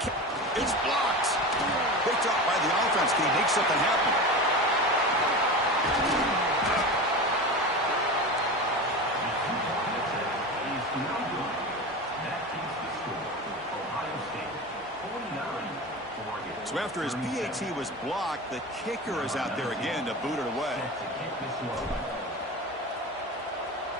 it's blocked. Picked up by the offense. Can he make something happen? So after his PAT was blocked, the kicker is out there again to boot it away.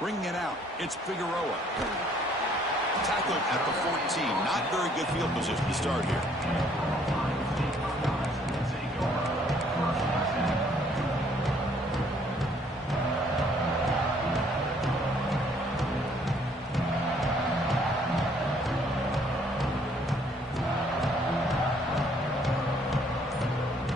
Bringing it out, it's Figueroa. Tackled at the 14. Not very good field position to start here.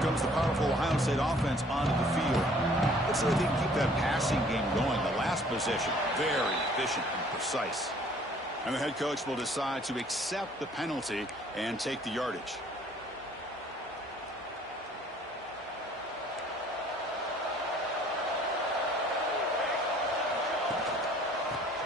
Comes the powerful Ohio State offense onto the field. Let's see if they can keep that passing game going. The last possession, very efficient and precise. And the head coach will decide to accept the penalty and take the yardage.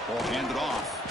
Ball handed off.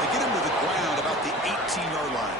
They get him to the ground about the 18-yard line.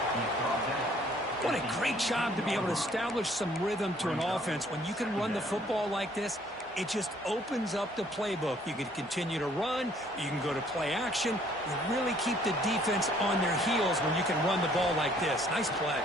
What a great job to be able to establish some rhythm to an offense. When you can run the football like this, it just opens up the playbook. You can continue to run. You can go to play action. You really keep the defense on their heels when you can run the ball like this. Nice play.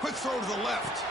Quick throw to the left.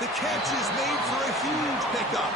The catch is made for a huge pickup.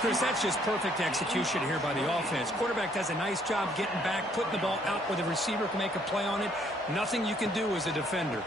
Chris, that's just perfect execution here by the offense. Quarterback does a nice job getting back, putting the ball out where the receiver can make a play on it. Nothing you can do as a defender.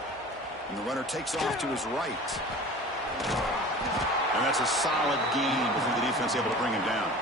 And the runner takes off to his right. And that's a solid gain before the defense able to bring him down.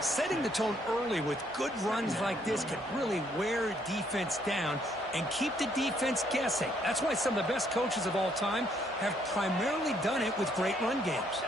Setting the tone early with good runs like this can really wear defense down and keep the defense guessing. That's why some of the best coaches of all time have primarily done it with great run games.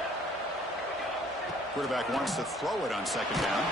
Quarterback wants to throw it on second down.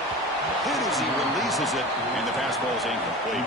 Hit as he releases it, and the pass ball is incomplete.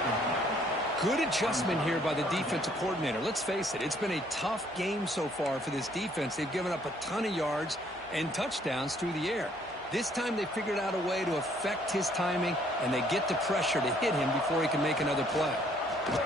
Good adjustment here by the defensive coordinator. Let's face it, it's been a tough game so far for this defense. They've given up a ton of yards and touchdowns through the air. This time they figured out a way to affect his timing, and they get the pressure to hit him before he can make another play.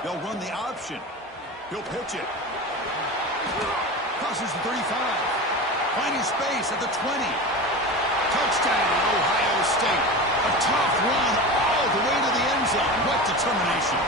They'll run the option. He'll pitch it. Crosses the 35. Finding space at the 20. Touchdown, Ohio State. A tough run all the way to the end zone. What determination.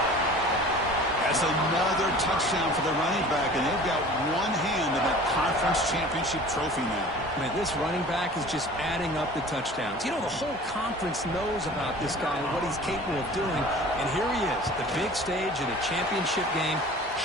That's another touchdown for the running back, and they've got one hand in that conference championship trophy now. Man, this running back is just adding up the touchdowns. You know, the whole conference knows about this guy and what he's capable of doing, and here he is, the big stage of the championship game,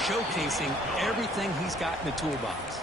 showcasing everything he's got in the toolbox.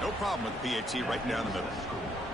No problem with the PAT right down the middle.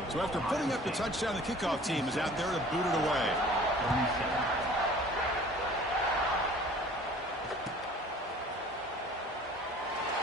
So after putting up the touchdown, the kickoff team is out there to boot it away.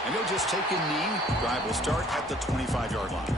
And he'll just take a knee. The drive will start at the 25-yard line.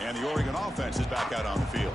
And the Oregon offense is back out on the field.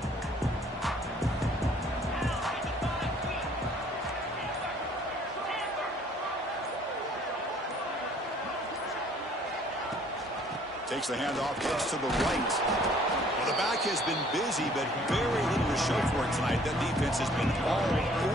Takes the handoff, gets to the right. Well, the back has been busy, but very little to show for it tonight. That defense has been all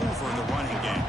over the running game.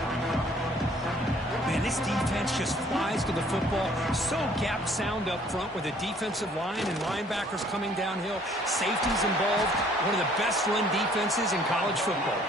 Man, this defense just flies to the football. So gap sound up front with a defensive line and linebackers coming downhill. Safeties involved. One of the best run defenses in college football.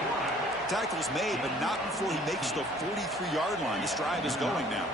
Tackle's made, but not before he makes the 43-yard line. This drive is going now.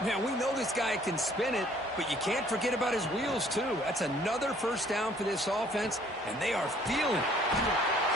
Now, we know this guy can spin it, but you can't forget about his wheels, too. That's another first down for this offense, and they are feeling it.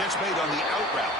Catch made on the out route.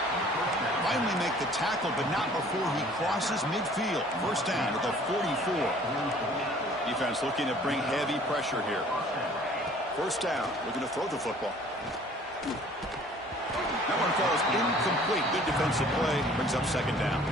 Finally make the tackle, but not before he crosses midfield. First down at the 44. Defense looking to bring heavy pressure here. First down, looking to throw the football. That one falls incomplete. Good defensive play. Brings up second down.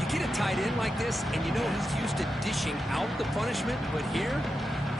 You get a tight end like this, and you know he's used to dishing out the punishment, but here,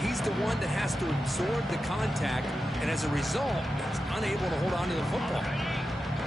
he's the one that has to absorb the contact, and as a result, he's unable to hold on to the football.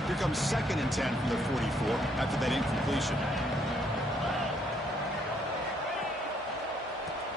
Here comes 2nd and 10 from the 44 after that incompletion.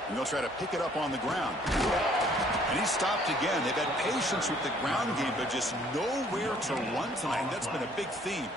And they'll try to pick it up on the ground. And he's stopped again. They've had patience with the ground game, but just nowhere to run tonight. That's been a big theme.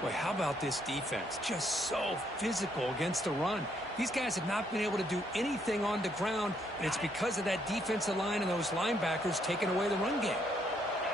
Boy, how about this defense? Just so physical against the run. These guys have not been able to do anything on the ground, and it's because of that defensive line and those linebackers taking away the run game.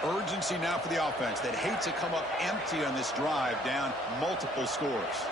Urgency now for the offense. They'd hate to come up empty on this drive, down multiple scores.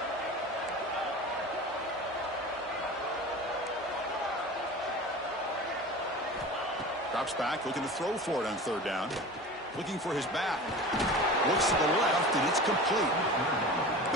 Drops back, looking to throw for it on 3rd down. Looking for his back. Looks to the left, and it's complete.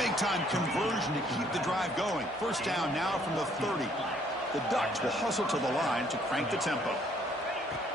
Big-time conversion to keep the drive going. 1st down now from the 30. The Ducks will hustle to the line to crank the tempo.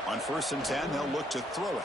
On 1st and 10, they'll look to throw it.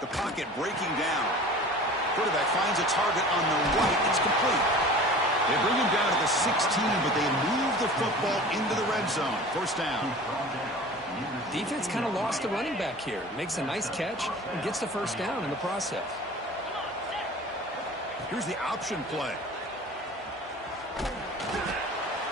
The pocket breaking down. Quarterback finds a target on the right. It's complete. They bring him down to the 16, but they move the football into the red zone. 1st down. Defense kind of lost the running back here. Makes a nice catch and gets the 1st down in the process. Here's the option play.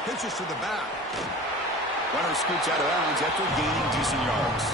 Pitches to the back. Runner scoots out of bounds after gaining decent yards.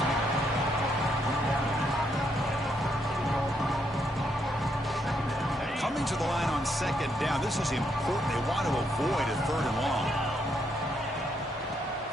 Coming to the line on 2nd down. This is important. They want to avoid a 3rd and long.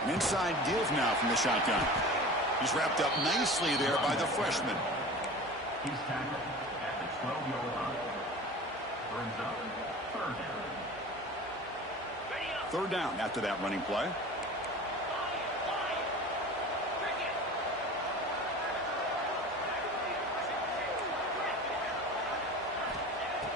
An inside give now from the shotgun. He's wrapped up nicely there by the freshman. He's tackled at the 12-yard line. Brings up 3rd down. 3rd down after that running play.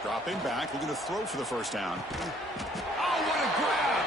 Dropping back, looking to throw for the 1st down. Oh, what a grab!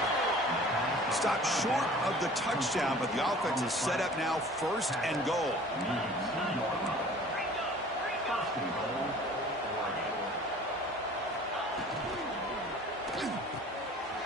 Stopped short of the touchdown, but the offense is set up now 1st and goal.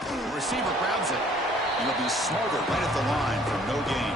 The receiver grabs it, and he'll be smarter right at the line for no gain.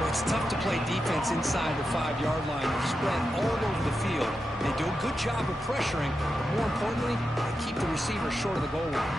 Well, it's tough to play defense inside the 5-yard line. They're spread all over the field. They do a good job of pressuring, but more importantly, they keep the receiver short of the goal line.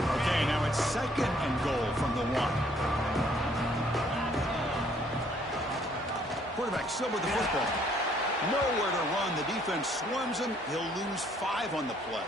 Okay, now it's 2nd and goal from the 1. Quarterback still with the football. Nowhere to run. The defense swarms him. He'll lose 5 on the play.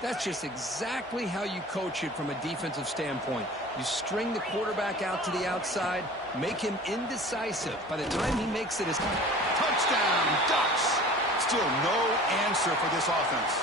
That's just exactly how you coach it from a defensive standpoint. You string the quarterback out to the outside, make him indecisive. By the time he makes it, it's touchdown, Ducks. Still no answer for this offense.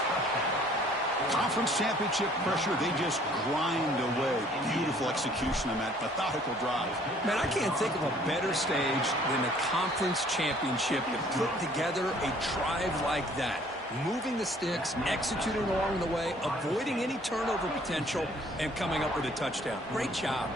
Conference championship pressure, they just grind away. Beautiful execution on that methodical drive. Man, I can't think of a better stage than the conference championship to put together a drive like that. Moving the sticks, executing along the way, avoiding any turnover potential, and coming up with a touchdown. Great job.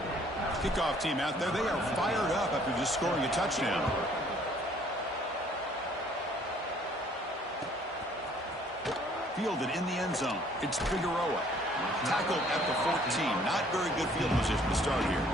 Kickoff team out there, they are fired up after just scoring a touchdown. Fielded in the end zone. It's Figueroa. Tackled at the 14. Not very good field position to start here.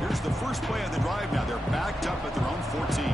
Here's the first play of the drive now. They're backed up at their own 14.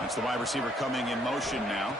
That's the wide receiver coming in motion now.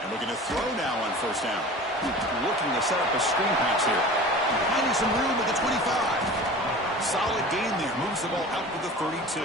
And looking to throw now on 1st down. Looking to set up a screen pass here. Finding some room at the 25. Solid gain there. Moves the ball out to the 32.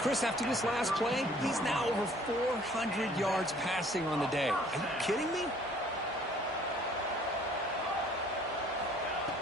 Chris, after this last play, he's now over 400 yards passing on the day. Are you kidding me?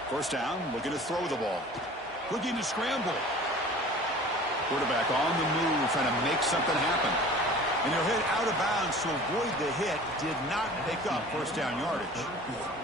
1st down, looking to throw the ball. Looking to scramble. Quarterback on the move, trying to make something happen. And he'll hit out of bounds to avoid the hit. Did not pick up 1st down yardage.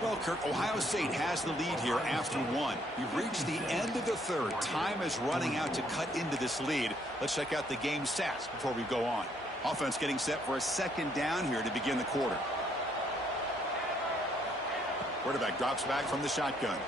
Well, Kirk, Ohio State has the lead here after 1. We've reached the end of the 3rd. Time is running out to cut into this lead. Let's check out the game stats before we go on. Offense getting set for a 2nd down here to begin the quarter. Quarterback drops back from the shotgun.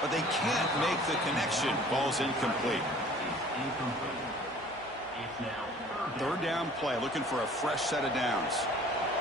But they can't make the connection. Ball's incomplete. 3rd down play, looking for a fresh set of downs.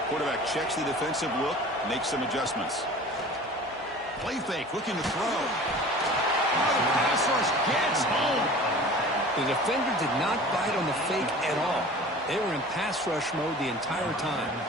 Quarterback checks the defensive look, makes some adjustments. Play fake, looking to throw. Oh, the pass rush gets home. The defender did not bite on the fake at all. They were in pass rush mode the entire time.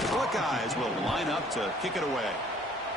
The Buckeyes will line up to kick it away.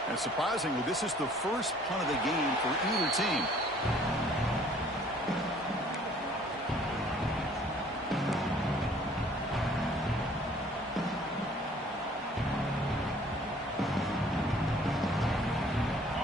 And surprisingly, this is the first punt of the game for either team.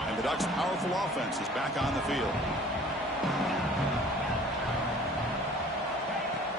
And the Ducks' powerful offense is back on the field.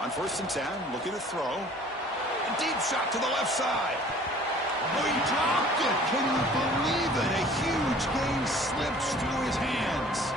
On 1st and 10, looking to throw. A deep shot to the left side. Oh, he dropped it. Can you believe it? A huge gain slips through his hands.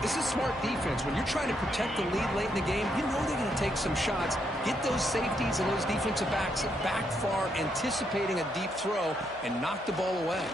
This is smart defense. When you're trying to protect the lead late in the game, you know they're going to take some shots, get those safeties and those defensive backs back far, anticipating a deep throw, and knock the ball away.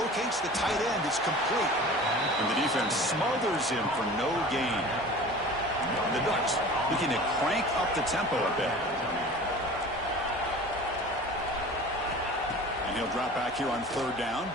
Locates the tight end. It's complete. And the defense smothers him for no gain. And the Ducks looking to crank up the tempo a bit. And he'll drop back here on 3rd down.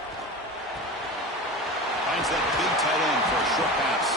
Finds that big tight end for a short pass.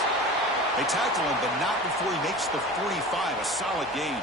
They tackle him, but not before he makes the 45. A solid gain.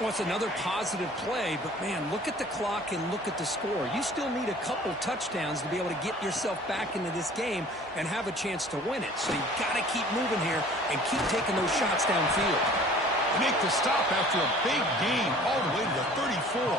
Well, it's another positive play, but, man, look at the clock and look at the score. You still need a couple touchdowns to be able to get yourself back into this game and have a chance to win it. So you've got to keep moving here and keep taking those shots downfield. Make the stop after a big gain all the way to the 34.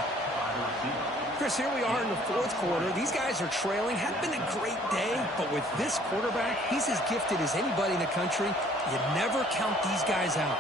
Chris, here we are in the 4th quarter. These guys are trailing. Had been a great day, but with this quarterback, he's as gifted as anybody in the country. You never count these guys out.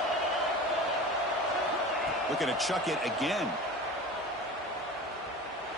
Looking to chuck it again.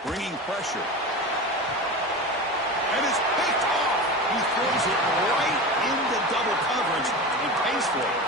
Bringing pressure. And it's picked off. He throws it right into double coverage and pays for it.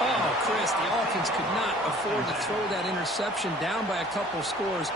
Oh, Chris, the offense could not afford to throw that interception down by a couple scores.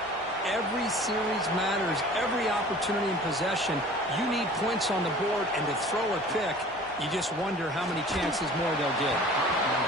Every series matters. Every opportunity in possession. You need points on the board, and to throw a pick, you just wonder how many chances more they'll get.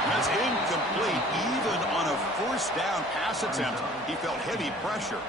That's incomplete. Even on a 1st down pass attempt, he felt heavy pressure.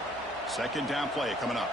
2nd down play coming up.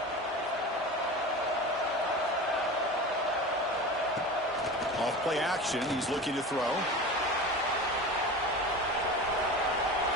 Off play action. He's looking to throw.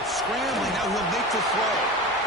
Scrambling. Now he'll make the throw.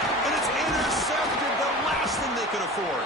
And it's intercepted. The last thing they could afford.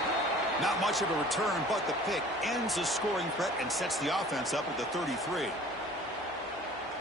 Not much of a return, but the pick ends the scoring threat and sets the offense up at the 33.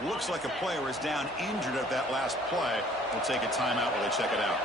Looks like a player is down injured at that last play. We'll take a timeout while they check it out.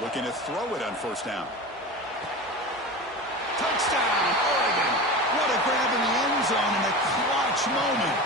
Looking to throw it on 1st down. Touchdown, Oregon. What a grab in the end zone in a clutch moment.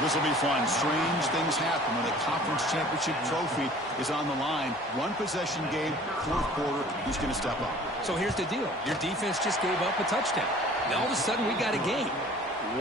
This will be fun. Strange things happen when the conference championship trophy is on the line. 1 possession game, 4th quarter. Who's going to step up? So here's the deal. Your defense just gave up a touchdown. Now all of a sudden we got a game.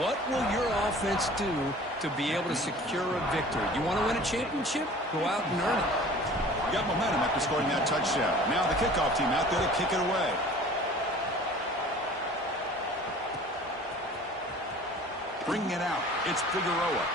What will your offense do to be able to secure a victory? You want to win a championship? Go out and earn it. Got momentum after scoring that touchdown. Now the kickoff team out there to kick it away. Bringing it out. It's Figueroa.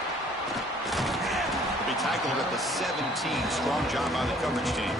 He'll be tackled at the 17. Strong job by the coverage team.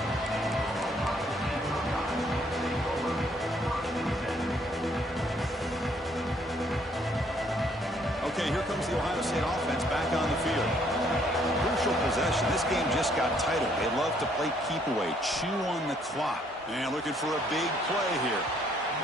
Okay, here comes the Ohio State offense back on the field. Crucial possession. This game just got tighter. They love to play keep away, chew on the clock. And looking for a big play here.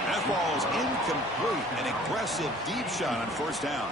That ball is incomplete. An aggressive deep shot on 1st down.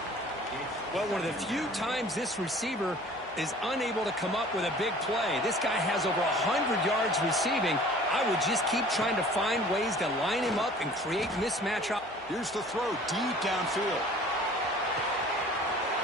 Well, one of the few times this receiver is unable to come up with a big play. This guy has over 100 yards receiving. I would just keep trying to find ways to line him up and create mismatch. Here's the throw deep downfield.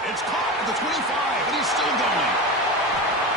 It's caught at the 25, and he's still going.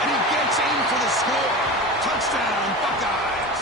And he gets in for the score. Touchdown, Buckeyes.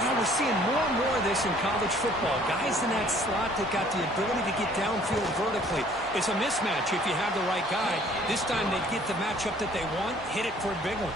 Now we're seeing more and more of this in college football. Guys in that slot that got the ability to get downfield vertically. It's a mismatch if you have the right guy. This time they get the matchup that they want, hit it for a big one.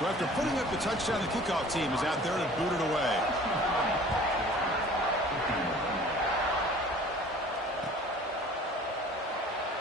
So after putting up the touchdown, the kickoff team is out there to boot it away.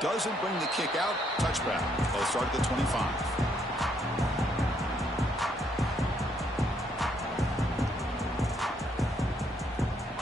Doesn't bring the kick out. Touchback. They'll start at the 25.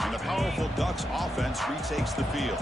And the powerful Ducks offense retakes the field.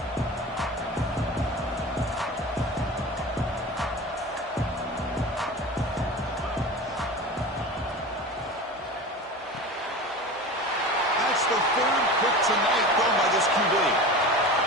That's the third pick tonight thrown by this QB.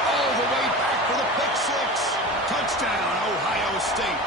All the way back for the pick six. Touchdown, Ohio State.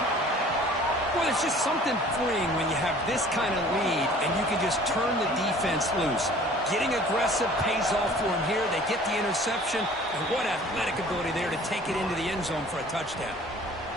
Well, it's just something freeing when you have this kind of lead and you can just turn the defense loose. Getting aggressive pays off for them here. They get the interception, and what athletic ability there to take it into the end zone for a touchdown.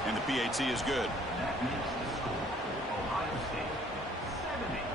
And the PAT is good.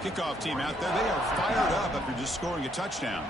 Kickoff team out there, they are fired up after just scoring a touchdown.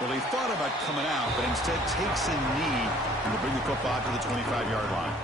Well, he thought about coming out, but instead takes a knee and to bring the football to the 25-yard line.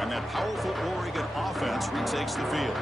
And that powerful Oregon offense retakes the field.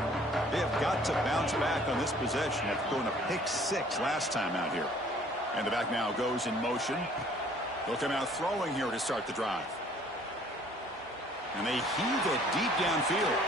They have got to bounce back on this possession after throwing a pick six last time out here. And the back now goes in motion. They'll come out throwing here to start the drive. And they heave it deep downfield.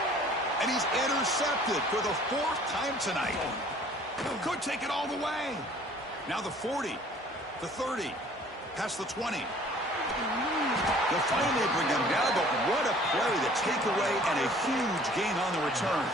And he's intercepted for the fourth time tonight. Could take it all the way. Now the 40, the 30, past the 20. They'll finally bring him down, but what a play, the takeaway, and a huge gain on the return.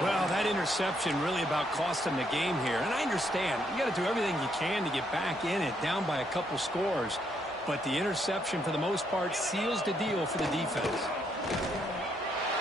Well, that interception really about cost them the game here. And I understand. You got to do everything you can to get back in it, down by a couple scores. But the interception, for the most part, seals the deal for the defense.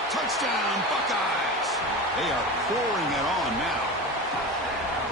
Touchdown, Buckeyes! They are pouring it on now.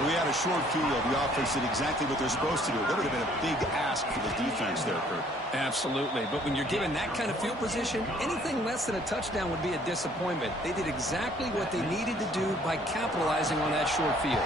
We had a short field. The offense did exactly what they're supposed to do. That would have been a big ask for the defense there, Kurt. Absolutely. But when you're given that kind of field position, anything less than a touchdown would be a disappointment. They did exactly what they needed to do by capitalizing on that short field.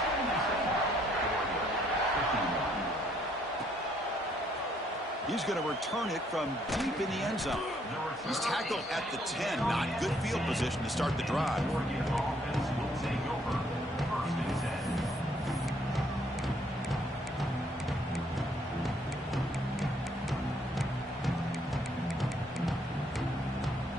He's going to return it from deep in the end zone. He's tackled at the 10. Not good field position to start the drive.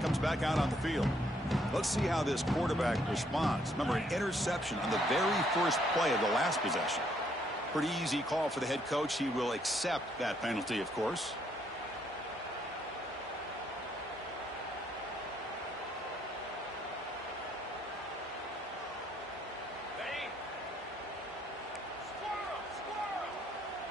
Comes back out on the field. Let's see how this quarterback responds. Remember, an interception on the very first play of the last possession. Pretty easy call for the head coach. He will accept that penalty, of course.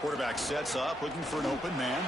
Quarterback sets up, looking for an open man.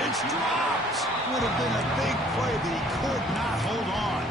It's dropped. Would have been a big play, but he could not hold on.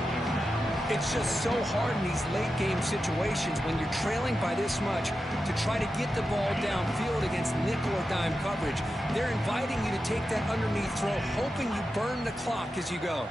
It's just so hard in these late-game situations when you're trailing by this much to try to get the ball downfield against nickel or dime coverage. They're inviting you to take that underneath throw, hoping you burn the clock as you go.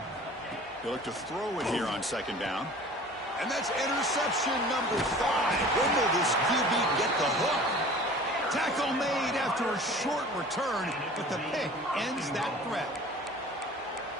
They look to throw it here on second down. And that's interception number 5. When will this QB get the hook? Tackle made after a short return, but the pick ends that threat.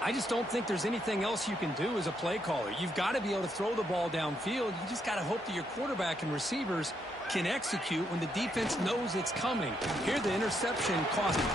I just don't think there's anything else you can do as a play caller. You've got to be able to throw the ball downfield. You just got to hope that your quarterback and receivers can execute when the defense knows it's coming. Here, the interception cost him.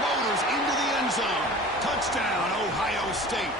Motors into the end zone. Touchdown, Ohio State.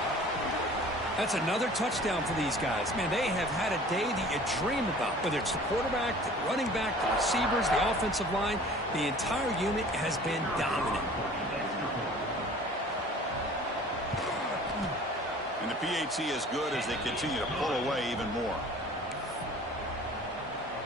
That's another touchdown for these guys. Man, they have had a day that you dream about. Whether it's the quarterback, the running back, the receivers, the offensive line, the entire unit has been dominant. And the PAT is good as they continue to pull away even more.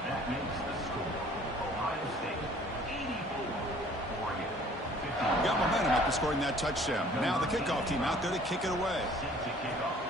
That makes the score Ohio State 84, Oregon 50. Got momentum after scoring that touchdown. Now the kickoff team out there to kick it away. Set to kick off.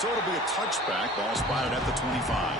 So it'll be a touchback. Ball spotted at the 25.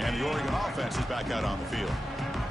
And the Oregon offense is back out on the field.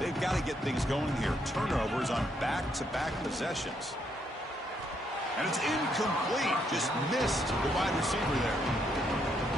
They've got to get things going here. Turnovers on back-to-back possessions. And it's incomplete. Just missed the wide receiver there.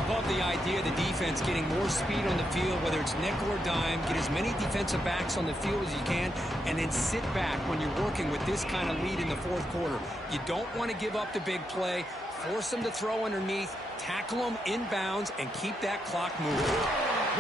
Love the idea of the defense getting more speed on the field, whether it's nickel or dime. Get as many defensive backs on the field as you can, and then sit back when you're working with this kind of lead in the fourth quarter. You don't want to give up the big play. Force them to throw underneath, tackle them inbounds, and keep that clock moving.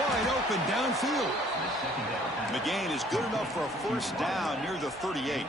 Wide open downfield. The gain is good enough for a first down near the 38.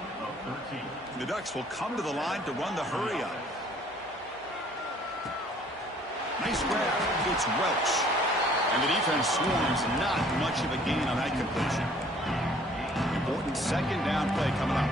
The Ducks will come to the line to run the hurry up. Nice grab. It's Welch. And the defense swarms. Not much of a gain on that completion. Important second down play coming up.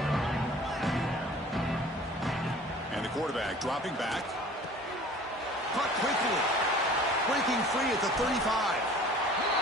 And the quarterback dropping back. Caught quickly. Breaking free at the 35.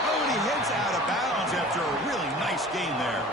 Oh, and he heads out of bounds after a really nice gain there.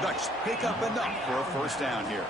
The Ducks pick up enough for a first down here.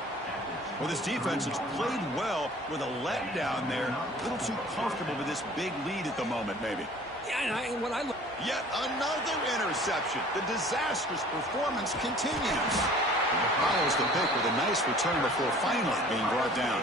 Well, this defense has played well with a letdown there. A little too comfortable with this big lead at the moment, maybe. Yeah, and when I look... Yet another interception. The disastrous performance continues. Follows the pick with a nice return before finally being brought down.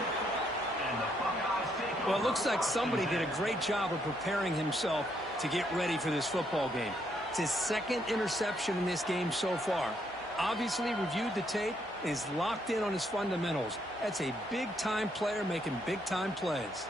Well, it looks like somebody did a great job of preparing himself to get ready for this football game. It's his second interception in this game so far. Obviously reviewed the tape, is locked in on his fundamentals. That's a big-time player making big-time plays.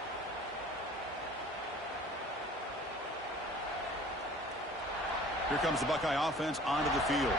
Here comes the Buckeye offense onto the field.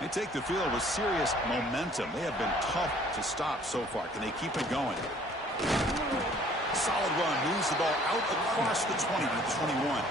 They take the field with serious momentum. They have been tough to stop so far. Can they keep it going? Solid run. Moves the ball out across the 20 to the 21.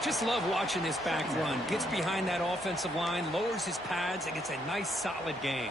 Just love watching this back run. Gets behind that offensive line, lowers his pads, and gets a nice solid gain.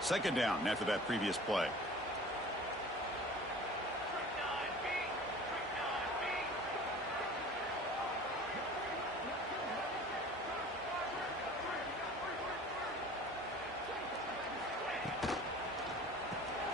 Second down after that previous play.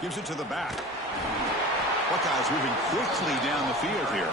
Gives it to the back. Buckeyes moving quickly down the field here.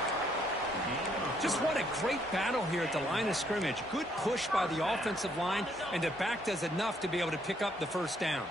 Just what a great battle here at the line of scrimmage. Good push by the offensive line, and the back does enough to be able to pick up the first down.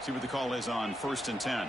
See what the call is on 1st and 10.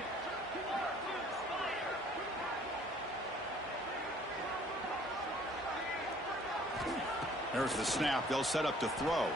There's the snap. They'll set up to throw.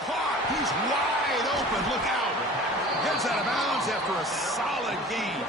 Caught. He's wide open. Look out. Gets out of bounds after a solid gain.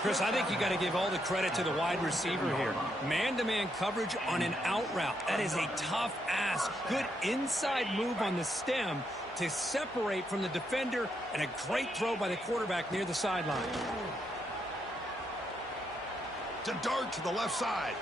Chris, I think you got to give all the credit to the wide receiver here. Man-to-man coverage on an out route. That is a tough ask. Good inside move on the stem to separate from the defender, and a great throw by the quarterback near the sideline. To dart to the left side.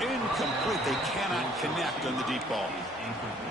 Incomplete. They cannot connect on the deep ball.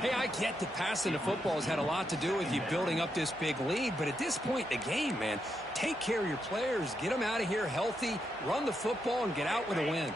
Hey, I get that passing the football has had a lot to do with you building up this big lead, but at this point in the game, man, take care of your players, get them out of here healthy, run the football, and get out with a win.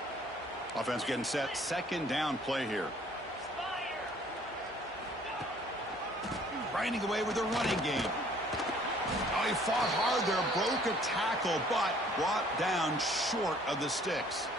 Offense getting set. Second down play here. Grinding away with the running game. Oh, he fought hard there, broke a tackle, but brought down short of the sticks.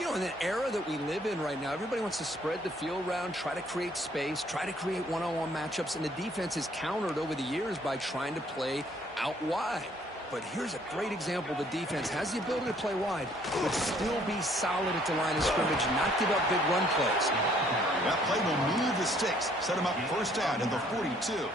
You know, in the era that we live in right now, everybody wants to spread the field around, try to create space, try to create one-on-one matchups, and the defense is countered over the years by trying to play out wide. But here's a great example. The defense has the ability to play wide, but still be solid at the line of scrimmage, not give up big run plays. That play will move the sticks, set them up first down at the 42.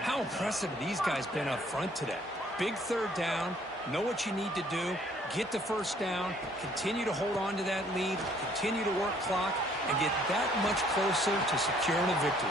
How impressive have these guys been up front today? Big third down, know what you need to do, get the first down, continue to hold on to that lead, continue to work clock, and get that much closer to securing a victory.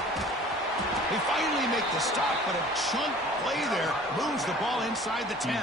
They finally make the stop, but a chunk play there moves the ball inside the 10.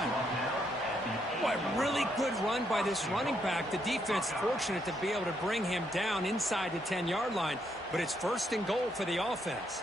Boy, really good run by this running back. The defense fortunate to be able to bring him down inside the 10-yard line, but it's first and goal for the offense.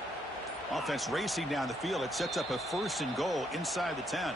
Offense racing down the field. It sets up a first and goal inside the 10.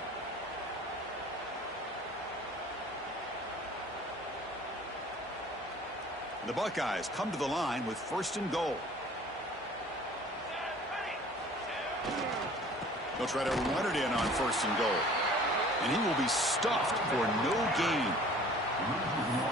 The Buckeyes come to the line with 1st and goal. He'll try to run it in on 1st and goal. And he will be stuffed for no gain.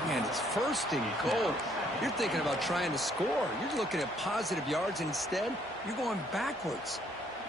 Man, it's 1st and goal. You're thinking about trying to score. You're looking at positive yards. Instead, you're going backwards.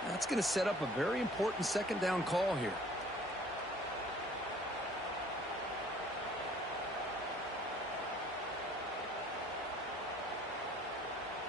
That's going to set up a very important 2nd down call here.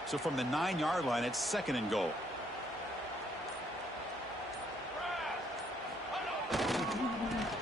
So from the 9-yard line, it's 2nd and goal.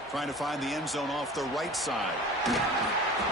Trying to find the end zone off the right side.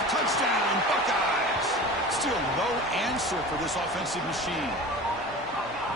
Touchdown, Buckeyes! Still no answer for this offensive machine.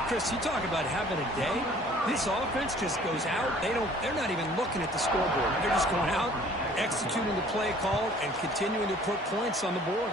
Chris, you talk about having a day. This offense just goes out. They're not even looking at the scoreboard. They're just going out, executing the play called, and continuing to put points on the board.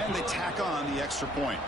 And they tack on the extra point.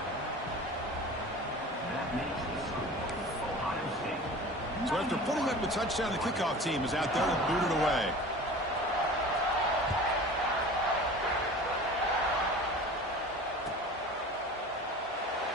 So after putting up the touchdown, the kickoff team is out there to boot it away.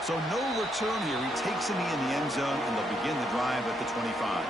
So no return here. He takes a knee in the end zone, and they'll begin the drive at the 25.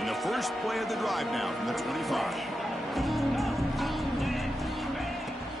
In the first play of the drive now from the 25.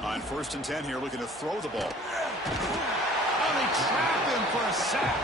On 1st and 10 here, looking to throw the ball. Oh, they trap him for a sack.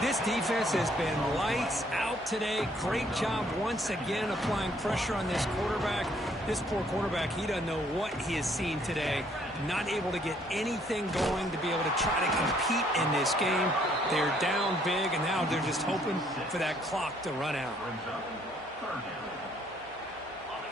This defense has been lights out today. Great job once again applying pressure on this quarterback. This poor quarterback, he doesn't know what he has seen today. Not able to get anything going to be able to try to compete in this game. They're down big, and now they're just hoping for that clock to run out.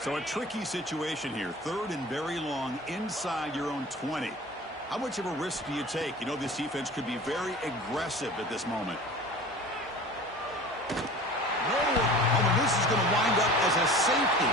So a tricky situation here. 3rd and very long inside your own 20. How much of a risk do you take? You know this defense could be very aggressive at this moment. No, and this is going to wind up as a safety.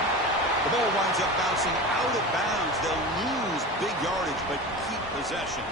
The ball winds up bouncing out of bounds. They'll lose big yardage, but keep possession.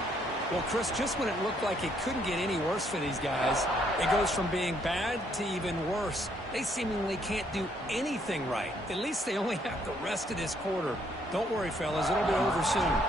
Well, Chris, just when it looked like it couldn't get any worse for these guys, it goes from being bad to even worse. They seemingly can't do anything right. At least they only have the rest of this quarter. Don't worry, fellas. It'll be over soon.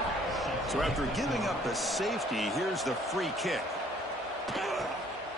So after giving up the safety, here's the free kick.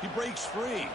He breaks free.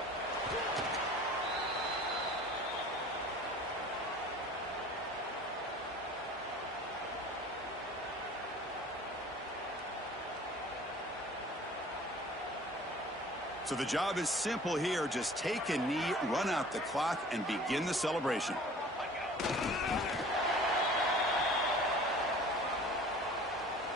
So the job is simple here. Just take a knee, run out the clock, and begin the celebration.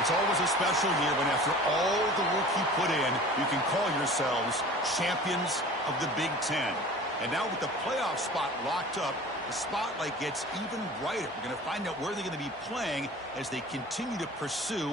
It's always a special year when after all the work you put in, you can call yourselves champions of the Big Ten. And now with the playoff spot locked up, the spotlight gets even brighter. We're going to find out where they're going to be playing as they continue to pursue